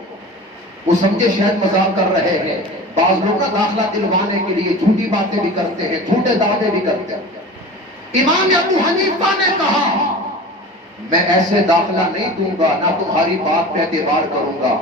وہ سمجھے شاید مذاق کر رہے ہیں۔ بعض لوگ نا داخلہ دلوانے کے لیے جھوٹی باتیں بھی کرتے ہیں، جھوٹے دعوے بھی کرتے ہیں۔ امام ابو حنیفہ نے کہا میں ایسے داخلہ نہیں دوں گا، نہ تمہاری بات پہ اعتبار کروں گا،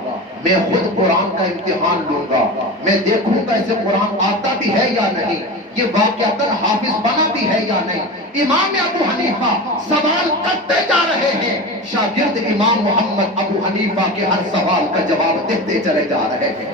میں خود قرآن کا امتحان لوں گا، میں دیکھوں گا اسے قرآن آتا بھی ہے یا نہیں، یہ واقعتاً حافظ بنا بھی ہے یا نہیں۔ امام ابو حنیفہ سوال کرتے جا رہے ہیں، شاگرد امام محمد ابو حنیفہ کے ہر سوال کا جواب دیتے چلے جا رہے ہیں۔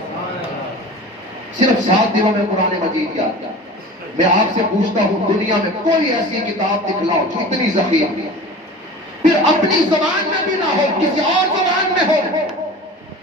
صرف 7 دنوں میں قرآن مجید یاد کیا۔ میں آپ سے پوچھتا ہوں دنیا میں کوئی ایسی کتاب دکھلاؤ جو اتنی ذخیر ہے، پھر اپنی زبان میں بھی نہ ہو، کسی اور زبان میں ہو،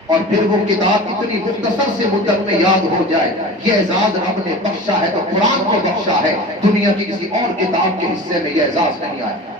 اور پھر وہ کتاب اتنی مختصر سے مدت میں یاد ہو جائے۔ یہ اعزاز رب نے بخشا ہے تو قرآن کو بخشا ہے، دنیا کی کسی اور کتاب کے حصے میں یہ اعزاز نہیں آیا۔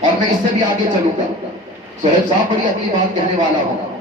اور میں اس سے بھی آگے چلوں گا، سہیل صاحب بڑی اپنی بات کہنے والا ہوں۔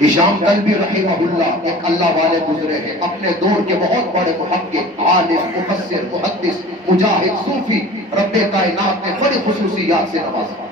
ہشام کلبی رحمہ اللہ ایک اللہ والے گزرے ہیں، اپنے دور کے بہت بڑے محقق، عالم، مفسر، محدث، مجاہد، صوفی، رب کائنات نے بڑی خصوصیات سے نوازا،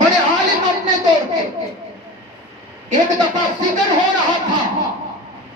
بڑے عالم اپنے دور کے۔ ایک دفعہ ذکر ہو رہا تھا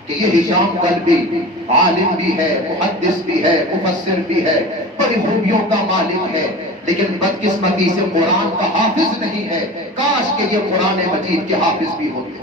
کہ یہ ہشام کلبی عالم بھی ہے، محدث بھی ہے، مفسر بھی ہے، بڑی خوبیوں کا مالک ہے، لیکن بدقسمتی سے قرآن کا حافظ نہیں ہے، کاش کہ یہ قرآن مجید کے حافظ بھی ہوتے۔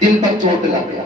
دل پر چوٹ لگ گیا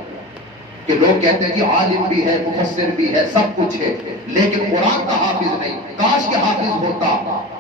کہ لوگ کہتے ہیں کہ عالم بھی ہے، مفسر بھی ہے، سب کچھ ہے، لیکن قرآن کا حافظ نہیں، کاش کہ حافظ ہوتا۔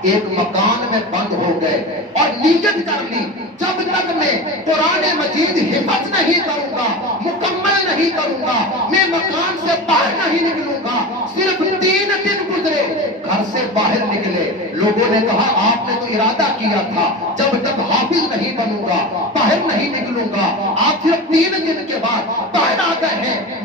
ایک مکان میں بند ہو گئے اور نیت کر لی جب تک میں قرآن مجید حفظ نہیں کروں گا، مکمل نہیں کروں گا، میں مکان سے باہر نہیں نکلوں گا۔ صرف 3 دن گزرے، گھر سے باہر نکلے، لوگوں نے کہا آپ نے تو ارادہ کیا تھا جب تک حافظ نہیں بنوں گا باہر نہیں نکلوں گا، آپ صرف 3 دن کے بعد باہر آ گئے ہیں،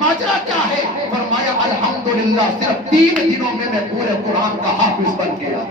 ماجرا کیا ہے؟ فرمایا الحمدللہ صرف 3 دنوں میں پورے قرآن کا حافظ بن گیا،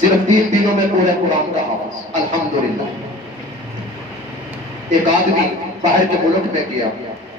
صرف 3 دنوں میں پورے قرآن کا حافظ، الحمدللہ۔ ایک آدمی باہر کے ملک میں گیا،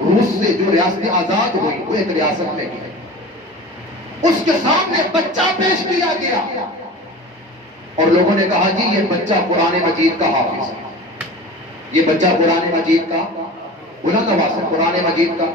روس سے جو ریاست آزاد ہوئی وہ ایک ریاست میں گیا، اس کے سامنے بچہ پیش کیا گیا اور لوگوں نے کہا جی یہ بچہ قرآن مجید کا حافظ ہے، یہ بچہ قرآن مجید کا بلند آواز سے قرآن مجید کا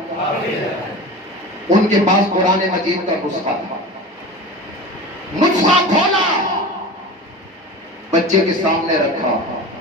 ان کے پاس قرآن مجید کا نسخہ تھا، نسخہ کھولا، بچے کے سامنے رکھا،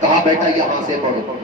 کہا بیٹا یہاں سے پڑھو۔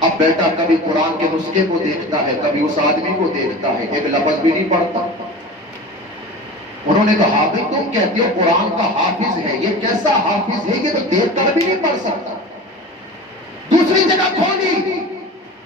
اب بیٹا کبھی قرآن کے نسخے کو دیکھتا ہے، کبھی اس آدمی کو دیکھتا ہے، ایک لفظ بھی نہیں پڑھتا۔ انہوں نے کہا بھائی تم کہتے ہو قرآن کا حافظ ہے، یہ کیسا حافظ ہے، یہ تو دیکھ کر بھی نہیں پڑھ سکتا۔ دوسری جگہ کھولی،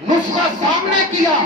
نسخہ سامنے کیا،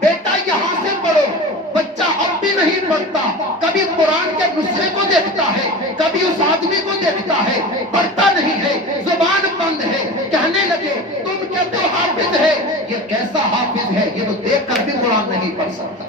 بیٹا یہاں سے پڑھو، بچہ اب بھی نہیں پڑھتا، کبھی قرآن کے نسخے کو دیکھتا ہے، کبھی اس آدمی کو دیکھتا ہے، پڑھتا نہیں ہے، زبان بند ہے، کہنے لگے تم کہتے ہو حافظ ہے، یہ کیسا حافظ ہے، یہ تو دیکھ کر بھی قرآن نہیں پڑھ سکتا۔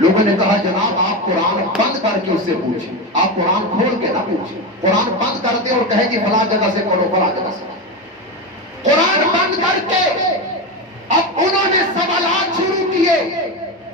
لوگوں نے کہا جناب آپ قرآن بند کر کے اس سے پوچھیں، آپ قرآن کھول کے نہ پوچھیں، قرآن بند کر دے اور کہے جی فلاں جگہ سے پڑھو، فلاں جگہ سے، قرآن بند کر کے اب انہوں نے سوالات شروع کیے،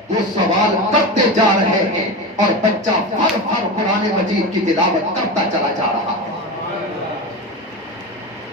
وہ سوال کرتے جا رہے ہیں اور بچہ فر فر قرآن مجید کی تلاوت کرتا چلا جا رہا ہے۔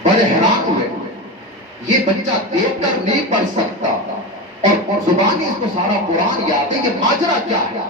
بڑے حیران ہوئے، یہ بچہ دیکھ کر نہیں پڑھ سکتا اور زبانی اس کو سارا قرآن یاد ہے، یہ ماجرا کیا ہے؟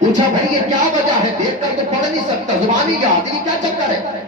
پوچھا بھائی یہ کیا وجہ ہے، دیکھ کر تو پڑھ نہیں سکتا، زبانی یاد ہے، یہ کیا چکر ہے؟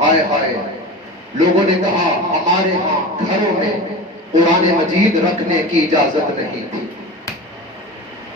ہائے ہائے، لوگوں نے کہا ہمارے ہاں گھروں میں قرآن مجید رکھنے کی اجازت نہیں تھی،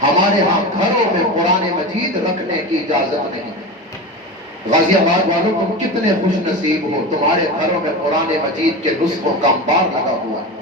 ہمارے ہاں گھروں میں قرآن مجید رکھنے کی اجازت نہیں تھی۔ غازی آباد والوں تم کتنے خوش نصیب ہو، تمہارے گھروں میں قرآن مجید کے نسخوں کا انبار لگا ہوا ہے،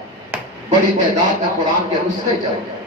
بڑی تعداد میں قرآن کے نسخے چل رہے ہیں،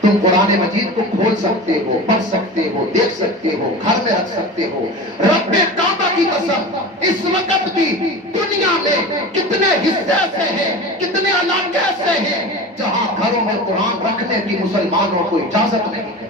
تم قرآن مجید کو کھول سکتے ہو، پڑھ سکتے ہو، دیکھ سکتے ہو، گھر میں رکھ سکتے ہو۔ رب کعبہ کی قسم اس وقت بھی دنیا میں کتنے حصے ایسے ہیں، کتنے علاقے ایسے ہیں جہاں گھروں میں قرآن رکھنے کی مسلمانوں کو اجازت نہیں ہے۔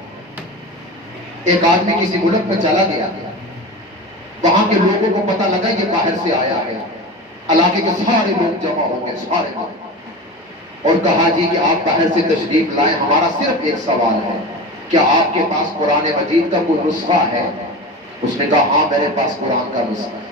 ایک آدمی کسی ملک میں چلا گیا، وہاں کے لوگوں کو پتہ لگا یہ باہر سے آیا ہے، علاقے کے سارے لوگ جمع ہو گئے، سارے لوگ، اور کہا جی کہ آپ باہر سے تشریف لائیں، ہمارا صرف ایک سوال ہے، کیا آپ کے پاس قرآن مجید کا کوئی نسخہ ہے؟ اس نے کہا ہاں میرے پاس قرآن کا نسخہ ہے۔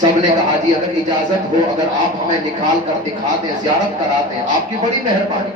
سب نے کہا جی اگر اجازت ہو، اگر آپ ہمیں نکال کر دکھا دیں، زیارت کرا دیں، آپ کی بڑی مہربانی۔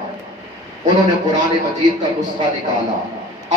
انہوں نے قرآن مجید کا نسخہ نکالا۔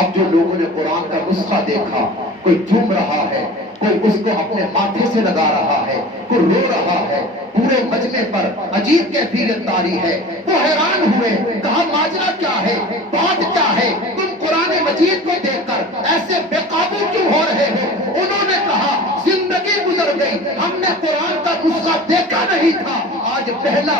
اب جو لوگوں نے قرآن کا نسخہ دیکھا، کوئی چوم رہا ہے، کوئی اس کو اپنے ماتھے سے لگا رہا ہے، کوئی رو رہا ہے، پورے مجمع پر عجیب کیفیت طاری ہے۔ وہ حیران ہوئے، کہا ماجرا کیا ہے، بات کیا ہے، تم قرآن مجید کو دیکھ کر ایسے بے قابو کیوں ہو رہے ہو؟ انہوں نے کہا زندگی گزر گئی، ہم نے قرآن کا نسخہ دیکھا نہیں تھا، آج پہلا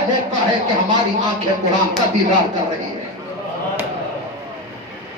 موقع ہے کہ ہماری آنکھیں قرآن کا دیدار کر رہی ہیں۔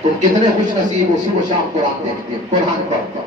تم کتنے خوش نصیب ہو، صبح شام قرآن دیکھتے، قرآن پڑھتے۔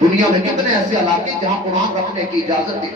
دنیا میں کتنے ایسے علاقے جہاں قرآن رکھنے کی اجازت دی،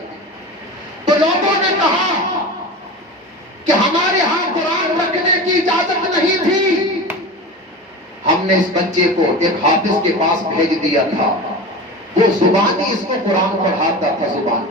تو لوگوں نے کہا کہ ہمارے ہاں قرآن رکھنے کی اجازت نہیں تھی، ہم نے اس بچے کو ایک حافظ کے پاس بھیج دیا تھا، وہ زبانی اس کو قرآن پڑھاتا تھا، زبان۔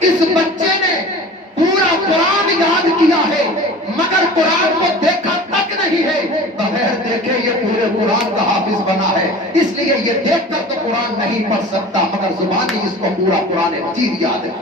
اس بچے نے پورا قرآن یاد کیا ہے مگر قرآن کو دیکھا تک نہیں ہے، بغیر دیکھے یہ پورے قرآن کا حافظ بنا ہے، اس لیے یہ دیکھ کر تو قرآن نہیں پڑھ سکتا مگر زبانی اس کو پورا قرآن مجید یاد ہے۔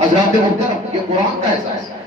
حضرات محترم، یہ قرآن کا احساس ہے۔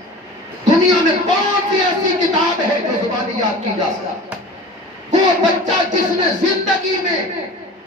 دنیا میں کون سی ایسی کتاب ہے جو زبانی یاد کی جا سکتی؟ وہ بچہ جس نے زندگی میں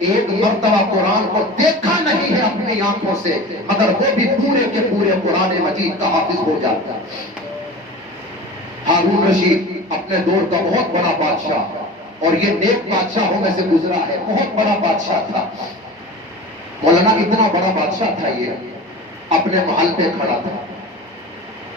ایک مرتبہ قرآن کو دیکھا نہیں ہے اپنی آنکھوں سے مگر وہ بھی پورے کے پورے قرآن مجید کا حافظ ہو جاتا ہے۔ ہارون رشید اپنے دور کا بہت بڑا بادشاہ، اور یہ نیک بادشاہوں میں سے گزرا ہے، بہت بڑا بادشاہ تھا مولانا، اتنا بڑا بادشاہ تھا، یہ اپنے محل پہ کھڑا تھا،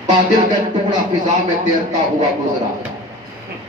بادل کا ٹکڑا فضا میں تیرتا ہوا گزرا،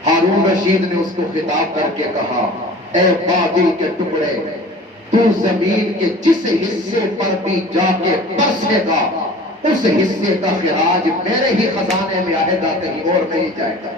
ہارون رشید نے اس کو خطاب کر کے کہا اے بادل کے ٹکڑے، تو زمین کے جس حصے پر بھی جا کے برسے گا اس حصے کا خراج میرے ہی خزانے میں آئے گا، کہیں اور نہیں جائے گا۔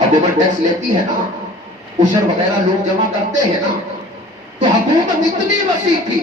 حکومت ٹیکس لیتی ہے نا، عشر وغیرہ لوگ جمع کرتے ہیں نا، تو حکومت اتنی وسیع تھی،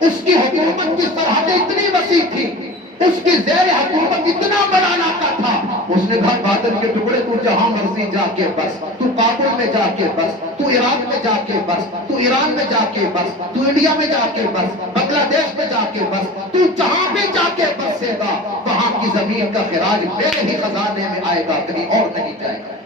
اس کی حکومت کی سرحدیں اتنی وسیع تھی، اس کی زیر حکومت اتنا بڑا علاقہ تھا، اس نے کہا بادل کے ٹکڑے تو جہاں مرضی جا کے بس، تو کابل میں جا کے بس، تو عراق میں جا کے بس، تو ایران میں جا کے بس، تو انڈیا میں جا کے بس، بنگلہ دیش میں جا کے بس، تو جہاں بھی جا کے بسے گا وہاں کی زمین کا خراج میرے ہی خزانے میں آئے گا، کہیں اور نہیں جائے گا۔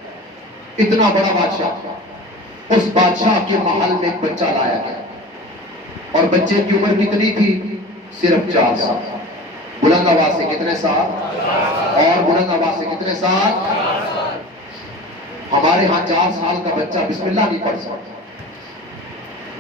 اتنا بڑا بادشاہ، اس بادشاہ کے محل میں ایک بچہ لایا گیا، اور بچے کی عمر کتنی تھی؟ صرف 4 سال۔ بلند آواز سے کتنے سال؟ اور بلند آواز سے کتنے سال؟ ہمارے ہاں 4 سال کا بچہ بسم اللہ نہیں پڑھ سکتا،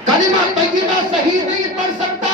کلمہ طیبہ صحیح نہیں پڑھ سکتا۔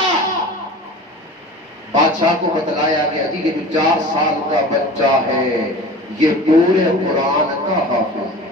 بادشاہ کو بتلایا گیا جی یہ جو 4 سال کا بچہ ہے یہ پورے قرآن کا حافظ ہے.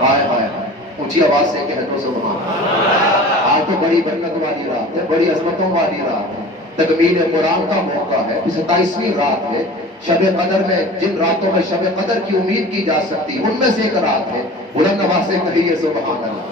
ہائے ہائے ہائے اونچی آواز سے کہہ دو سبحان اللہ. آج تو بڑی برکت والی رات ہے, بڑی عظمتوں والی رات ہے. تکمیل قرآن کا موقع ہے. 27ویں رات ہے شب قدر میں. جن راتوں میں شب قدر کی امید کی جا سکتی ان میں سے ایک رات ہے. بلند آواز سے کہیے سبحان اللہ.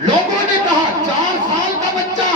لوگوں نے کہا 4 سال کا بچہ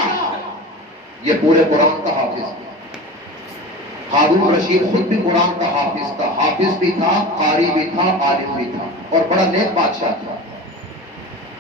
یہ پورے قرآن کا حافظ ہے. ہارون رشید خود بھی قرآن کا حافظ تھا, حافظ بھی تھا, قاری بھی تھا, عالم بھی تھا اور بڑا نیک بادشاہ تھا.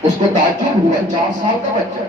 اس کو تعجب ہوا 4 سال کا بچہ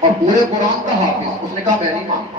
اور پورے قرآن کا حافظ. اس نے کہا میں نہیں مانتا.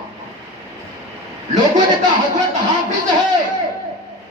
لوگوں نے کہا حضرت حافظ ہے.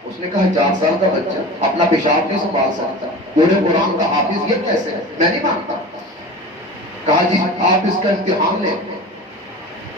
اس نے کہا 4 سال کا بچہ اپنا پیشاب نہیں سنبھال سکتا, پورے قرآن کا حافظ یہ کیسے ہے, میں نہیں مانتا. کہا جی آپ اس کا امتحان لیں.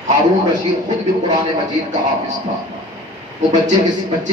ہارون رشید خود بھی قرآن مجید کا حافظ تھا. وہ بچے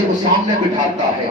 کو سامنے بٹھاتا ہے.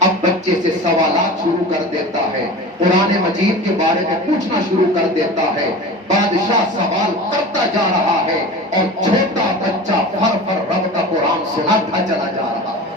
اب بچے سے سوالات شروع کر دیتا ہے, قرآن مجید کے بارے میں پوچھنا شروع کر دیتا ہے. بادشاہ سوال کرتا جا رہا ہے اور چھوٹا بچہ فر فر رب کا قرآن سناتا چلا جا رہا ہے.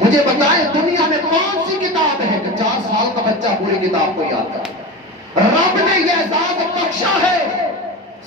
مجھے بتائیں دنیا میں کون سی کتاب ہے کہ 4 سال کا بچہ پوری کتاب کو یاد کرتا ہے؟ رب نے یہ اعزاز بخشا ہے.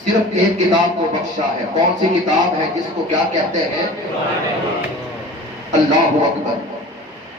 صرف ایک کتاب کو بخشا ہے. کون سی کتاب ہے جس کو کیا کہتے ہیں؟ اللہ اکبر.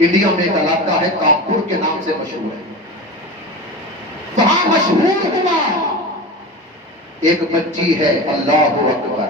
انڈیا میں ایک علاقہ ہے کانپور کے نام سے مشہور ہے. وہاں مشہور ہوا ایک بچی ہے اللہ اکبر,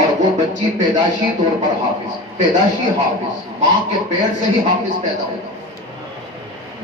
اور وہ بچی پیدائشی طور پر حافظ, پیدائشی حافظ, ماں کے پیٹ سے ہی حافظ پیدا ہوگا.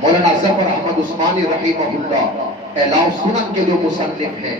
مولانا ظفر احمد عثمانی رحمہ اللہ اعلام سنن کے جو مصنف ہیں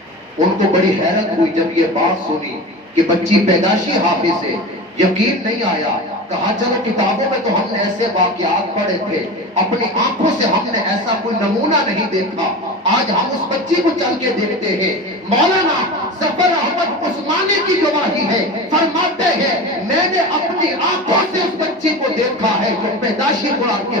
ان کو بڑی حیرت ہوئی جب یہ بات سنی کہ بچی پیدائشی حافظ ہے. یقین نہیں آیا. کہا چلو کتابوں میں تو ہم نے ایسے واقعات پڑھے تھے, اپنی آنکھوں سے ہم نے ایسا کوئی نمونہ نہیں دیکھا. آج ہم اس بچی کو چل کے دیکھتے ہیں. مولانا ظفر احمد عثمانی کی گواہی ہے, فرماتے ہیں میں نے اپنی آنکھوں سے اس بچی کو دیکھا ہے جو پیدائشی قرآن کی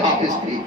حافظ تھی.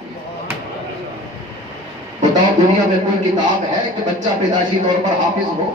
بتاؤ دنیا میں کوئی کتاب ہے کہ بچہ پیدائشی طور پر حافظ ہو؟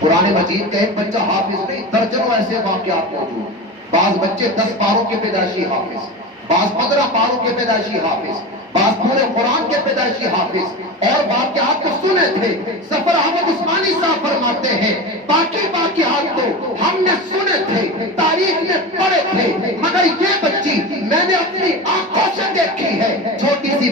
قرآن مجید کا ایک بچہ حافظ نہیں, درجنوں ایسے واقعات موجود. بعض بچے 10 پاروں کے پیدائشی حافظ, بعض 15 پاروں کے پیدائشی حافظ, بعض پورے قرآن کے پیدائشی حافظ. اور واقعات تو سنے تھے. ظفر احمد عثمانی صاحب فرماتے ہیں باقی واقعات تو ہم نے سنے تھے, تاریخ میں پڑھے تھے, مگر یہ بچی میں نے اپنی آنکھوں سے دیکھی ہے. چھوٹی سی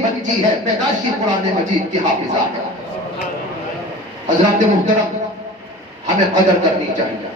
بچی ہے, پیدائشی قرآن مجید کی حافظہ ہے. حضرات محترم ہمیں قدر کرنی چاہیے,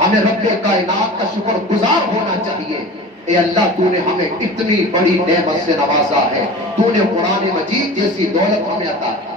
ہمیں رب کائنات کا شکر گزار ہونا چاہیے. اے اللہ تو نے ہمیں اتنی بڑی نعمت سے نوازا ہے, تو نے قرآن مجید جیسی دولت ہمیں عطا کی.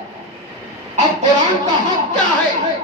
اب قرآن کا حق کیا ہے؟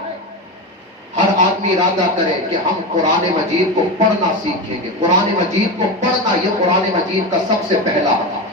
ہر آدمی ارادہ کرے کہ ہم قرآن مجید کو پڑھنا سیکھیں گے. قرآن مجید کو پڑھنا یہ قرآن مجید کا سب سے پہلا حق ہے.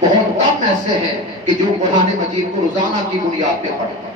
بہت کم ایسے ہیں کہ جو قرآن مجید کو روزانہ کی بنیاد پہ پڑھتے ہیں,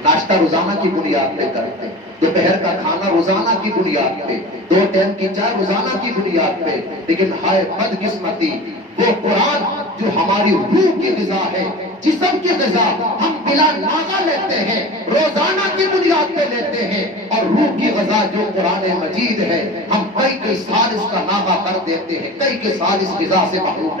ناشتہ روزانہ کی بنیاد پہ کرتے ہیں, دوپہر کا کھانا روزانہ کی بنیاد پہ, 2 ٹائم کی چائے روزانہ کی بنیاد پہ. لیکن ہائے بدقسمتی, وہ قرآن جو ہماری روح کی غذا ہے, جسم کی غذا ہم بلا ناغہ لیتے ہیں, روزانہ کی بنیاد پہ لیتے ہیں, اور روح کی غذا جو قرآن مجید ہے ہم کئی سال اس کا ناغہ کر دیتے ہیں, کئی سال اس غذا سے محروم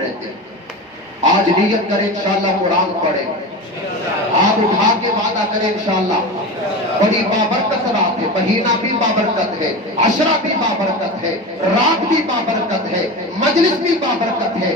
رہتے ہیں. آج نیت کریں انشاءاللہ قرآن پڑھیں, ہاتھ اٹھا کے وعدہ کریں انشاءاللہ. بڑی بابرکت رات ہے, مہینہ بھی بابرکت ہے, عشرہ بھی بابرکت ہے, رات بھی بابرکت ہے, مجلس بھی بابرکت ہے.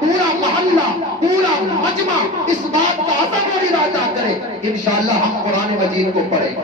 پورا محلہ, پورا مجمع اس بات کا عزم اور ارادہ کرے انشاءاللہ ہم قرآن مجید کو پڑھیں.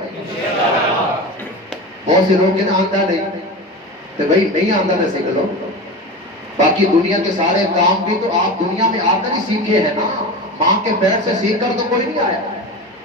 بہت سے لوگ کہنا آتا نہیں, تو بھائی نہیں آتا نہ سیکھ لو. باقی دنیا کے سارے کام بھی تو آپ دنیا میں آ کر ہی سیکھے ہیں نا, ماں کے پیر سے سیکھ کر تو کوئی نہیں آیا.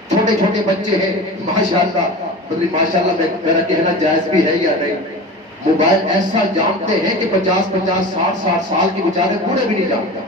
چھوٹے چھوٹے بچے ہیں ماشاءاللہ, ماشاءاللہ میرا کہنا جائز بھی ہے یا نہیں, موبائل ایسا جانتے ہیں کہ 50 60 سال کے بیچارے پورے بھی نہیں جانتے.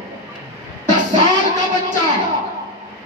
10 سال کا بچہ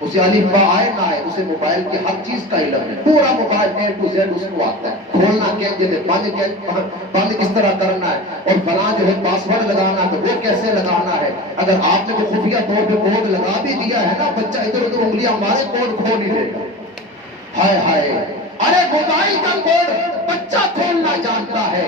اسے الف با آئے نہ آئے، اسے موبائل کی ہر چیز کا علم ہے، پورا موبائل A to Z اس کو آتا ہے، کھولنا کیسے، بند کس طرح کرنا ہے، اور فلاں جو ہے پاسورڈ لگانا ہے تو وہ کیسے لگانا ہے۔ اگر آپ نے کوئی خفیہ طور پہ کوڈ لگا بھی دیا ہے نا، بچہ ادھر ادھر انگلیاں ہمارے کوڈ کھول نہیں دے گا۔ ہائے ہائے، ارے موبائل کا کوڈ بچہ کھولنا جانتا ہے،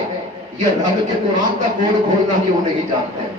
یہ رب کے قرآن کا کوڈ کھولنا کیوں نہیں جانتے؟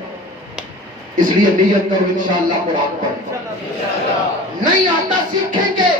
اس لیے نیت کرو انشاءاللہ قرآن پڑھیں، نہیں آتا سیکھیں گے،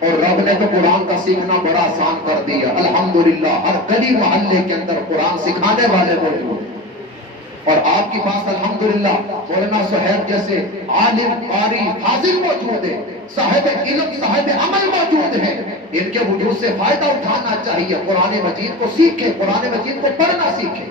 اور رب نے تو قرآن کا سیکھنا بڑا آسان کر دیا۔ الحمدللہ ہر گلی محلے کے اندر قرآن سکھانے والے موجود ہیں، اور آپ کے پاس الحمدللہ مولانا صہیب جیسے عالم قاری حاضر موجود ہے، صاحب علم صاحب عمل موجود ہے، ان کے وجود سے فائدہ اٹھانا چاہیے۔ قرآن مجید کو سیکھیں، قرآن مجید کو پڑھنا سیکھیں،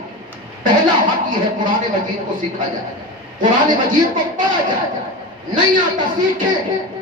پہلا حق یہ ہے قرآن مجید کو سیکھا جائے، قرآن مجید کو پڑھا جائے۔ نہیں آتا سیکھیں،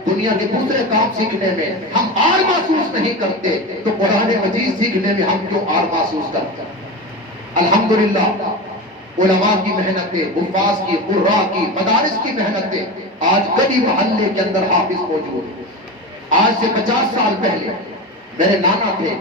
دنیا کے دوسرے کام سیکھنے میں ہم آر محسوس نہیں کرتے تو قرآن مجید سیکھنے میں ہم کیوں آر محسوس کرتے ہیں؟ الحمدللہ علماء کی محنتیں، حفاظ کی، قراء کی، مدارس کی محنتیں، آج گلی محلے کے اندر حافظ موجود ہیں۔ آج سے 50 سال پہلے میرے نانا تھے،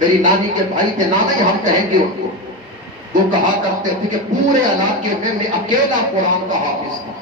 میری نانی کے بھائی تھے، نانا ہی ہم کہیں گے ان کو، وہ کہا کرتے تھے کہ پورے علاقے میں اکیلا قرآن کا حافظ تھا،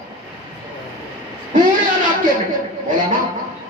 پورے علاقے میں، مولانا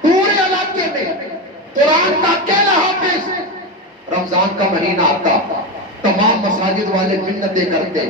پورے علاقے میں قرآن کا اکیلا حافظ۔ رمضان کا مہینہ آتا، تمام مساجد والے منتیں کرتے،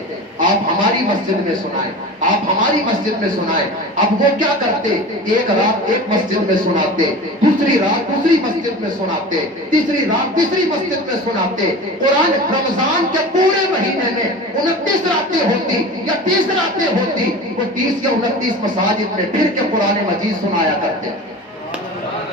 آپ ہماری مسجد میں سنائیں، آپ ہماری مسجد میں سنائیں۔ اب وہ کیا کرتے، ایک رات ایک مسجد میں سناتے، دوسری رات دوسری مسجد میں سناتے، تیسری رات تیسری مسجد میں سناتے۔ قرآن رمضان کے پورے مہینے میں 29 راتیں ہوتی یا 30 راتیں ہوتی، وہ 30 یا 29 مساجد میں پھر کے قرآن مجید سنایا کرتے۔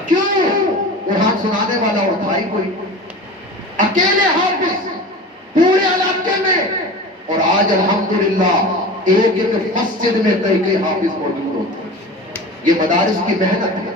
کیوں؟ قرآن سنانے والا اور تھا ہی کوئی، اکیلے حافظ پورے علاقے میں۔ اور آج الحمدللہ ایک ایک مسجد میں کئی حافظ موجود ہوتے ہیں۔ یہ مدارس کی محنت ہے،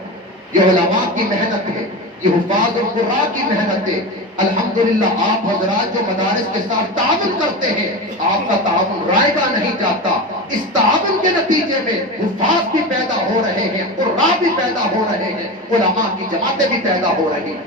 یہ علماء کی محنت ہے، یہ حفاظ اور قراء کی محنت ہے۔ الحمدللہ آپ حضرات جو مدارس کے ساتھ تعاون کرتے ہیں، آپ کا تعاون رائے گا نہیں جاتا۔ اس تعاون کے نتیجے میں حفاظ بھی پیدا ہو رہے ہیں، قراء بھی پیدا ہو رہے ہیں، علماء کی جماعتیں بھی پیدا ہو رہی ہیں۔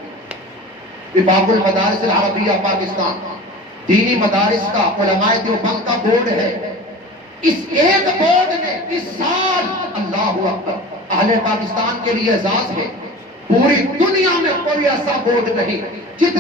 وفاق المدارس العربیہ پاکستان دینی مدارس کا علماء دیوبند کا بورڈ ہے، اس ایک بورڈ نے اس سال اللہ اکبر اہل پاکستان کے لیے اعزاز ہے، پوری دنیا میں کوئی ایسا بورڈ نہیں جس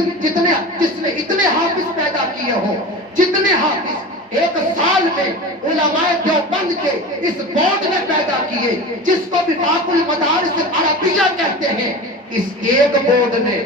نے اتنے حافظ پیدا کیے ہوں، جتنے حافظ ایک سال میں علماء دیوبند کے اس بورڈ نے پیدا کیے، جس کو وفاق المدارس العربیہ کہتے ہیں۔ اس ایک بورڈ نے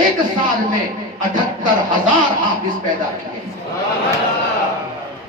ایک سال میں 78,000 حافظ پیدا کیے۔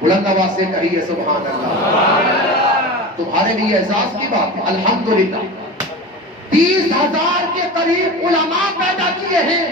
بلند آواز سے کہیے سبحان اللہ۔ تمہارے لیے اعزاز کی بات ہے، الحمدللہ 30,000 کے قریب علماء پیدا کیے ہیں۔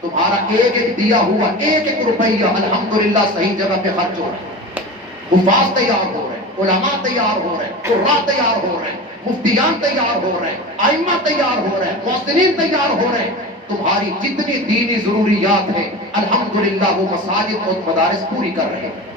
تمہارا ایک ایک دیا ہوا ایک ایک روپیہ الحمدللہ صحیح جگہ پہ خرچ ہو رہا ہے، حفاظ تیار ہو رہے ہیں، علماء تیار ہو رہے ہیں، قراء تیار ہو رہے ہیں، مفتیان تیار ہو رہے ہیں، ائمہ تیار ہو رہے ہیں، محسنین تیار ہو رہے ہیں۔ تمہاری جتنی دینی ضروریات ہیں الحمدللہ وہ مساجد اور مدارس پوری کر رہے ہیں۔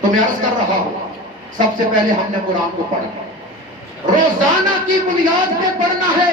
تو میں عرض کر رہا ہوں، سب سے پہلے ہم نے قرآن کو پڑھنا، روزانہ کی بنیاد پہ پڑھنا ہے۔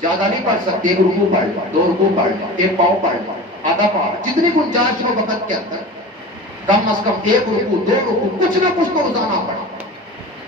زیادہ نہیں پڑھ سکتے، ایک رکوع پڑھ لو، 2 رکوع پڑھ لو، ایک پاؤں پڑھ لو، آدھا پاؤں، جتنی گنجائش ہو وقت کے اندر، کم از کم 1 رکوع 2 رکوع کچھ نہ کچھ تو روزانہ پڑھو۔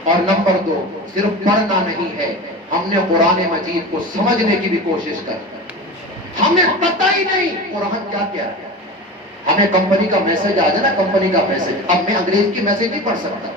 اور نمبر 2، صرف پڑھنا نہیں ہے، ہم نے قرآن مجید کو سمجھنے کی بھی کوشش کریں۔ ہمیں پتہ ہی نہیں قرآن کیا ہے۔ ہمیں کمپنی کا میسج آ جائے نا، کمپنی کا میسج، اب میں انگریز کی میسج نہیں پڑھ سکتا،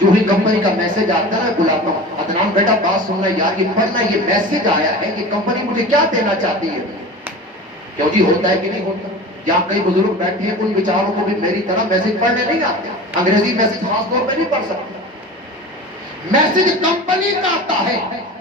جو ہی کمپنی کا میسج آتا ہے نا بلاتا ہوں، عدنان بیٹا بات سننا یار، یہ پڑھنا، یہ میسج آیا ہے کہ کمپنی مجھے کیا دینا چاہتی ہے۔ کیوں جی ہوتا ہے کہ نہیں ہوتا؟ یہاں کئی بزرگ بیٹھے ہیں، ان بیچاروں کو بھی میری طرح میسج پڑھنے نہیں آتے، انگریزی میسج خاص طور پہ نہیں پڑھ سکتے۔ میسج کمپنی کا آتا ہے،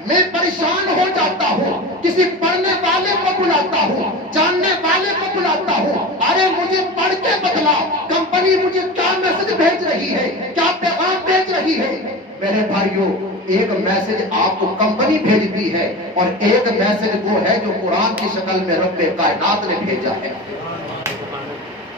میں پریشان ہو جاتا ہوں، کسی پڑھنے والے کو بلاتا ہوں، جاننے والے کو بلاتا ہوں، ارے مجھے پڑھ کے بتلاؤ کمپنی مجھے کیا میسج بھیج رہی ہے، کیا پیغام بھیج رہی ہے۔ میرے بھائیوں، ایک میسج آپ کو کمپنی بھیجتی ہے اور ایک میسج وہ ہے جو قرآن کی شکل میں رب کائنات نے بھیجا ہے۔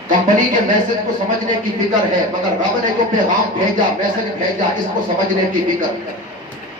کمپنی کے میسج کو سمجھنے کی فکر ہے، مگر رب نے جو پیغام بھیجا، میسج بھیجا، اس کو سمجھنے کی فکر ہے۔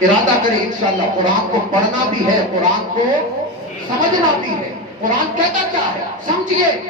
ارادہ کریں انشاءاللہ قرآن کو پڑھنا بھی ہے، قرآن کو سمجھنا بھی ہے، قرآن کہتا کیا ہے سمجھیے۔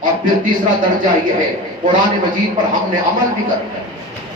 اور پھر تیسرا درجہ یہ ہے قرآن مجید پر ہم نے عمل بھی کرنا ہے۔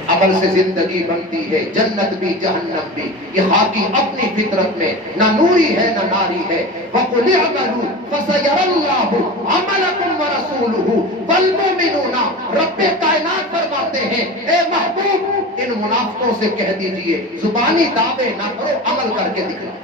عمل سے زندگی بنتی ہے، جنت بھی جہنم بھی۔ یہ خاکی اپنی فطرت میں نہ نوری ہے نہ ناری ہے۔ وَقُلِ اعْمَلُوا فَسَيَرَى اللَّهُ عَمَلَكُمْ وَرَسُولُهُ وَالْمُؤْمِنُونَ۔ رب کائنات فرماتے ہیں اے محبوب ان منافقوں سے کہہ دیجئے زبانی دعوے نہ کرو، عمل کر کے دکھلاؤ۔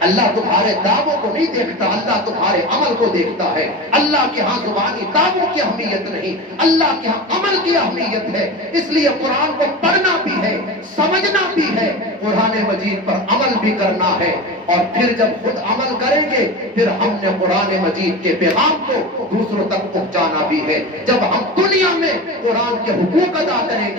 اللہ تمہارے دعووں کو نہیں دیکھتا، اللہ تمہارے عمل کو دیکھتا ہے۔ اللہ کے ہاں زبانی دعووں کی اہمیت نہیں، اللہ کے ہاں عمل کی اہمیت ہے۔ اس لیے قرآن کو پڑھنا بھی ہے، سمجھنا بھی ہے، قرآن مجید پر عمل بھی کرنا ہے۔ اور پھر جب خود عمل کریں گے پھر ہم نے قرآن مجید کے پیغام کو دوسروں تک پہنچانا بھی ہے۔ جب ہم دنیا میں قرآن کے حقوق ادا کریں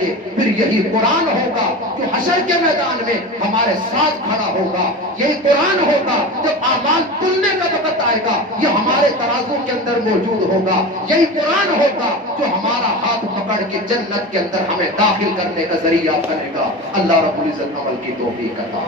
گے پھر یہی قرآن ہوگا جو حشر کے میدان میں ہمارے ساتھ کھڑا ہوگا۔ یہی قرآن ہوگا جب اعمال تلنے کا وقت آئے گا یہ ہمارے ترازو کے اندر موجود ہوگا۔ یہی قرآن ہوگا جو ہمارا ہاتھ پکڑ کے جنت کے اندر ہمیں داخل کرنے کا ذریعہ بنے گا۔ اللہ رب العزت عمل کی توفیق عطا۔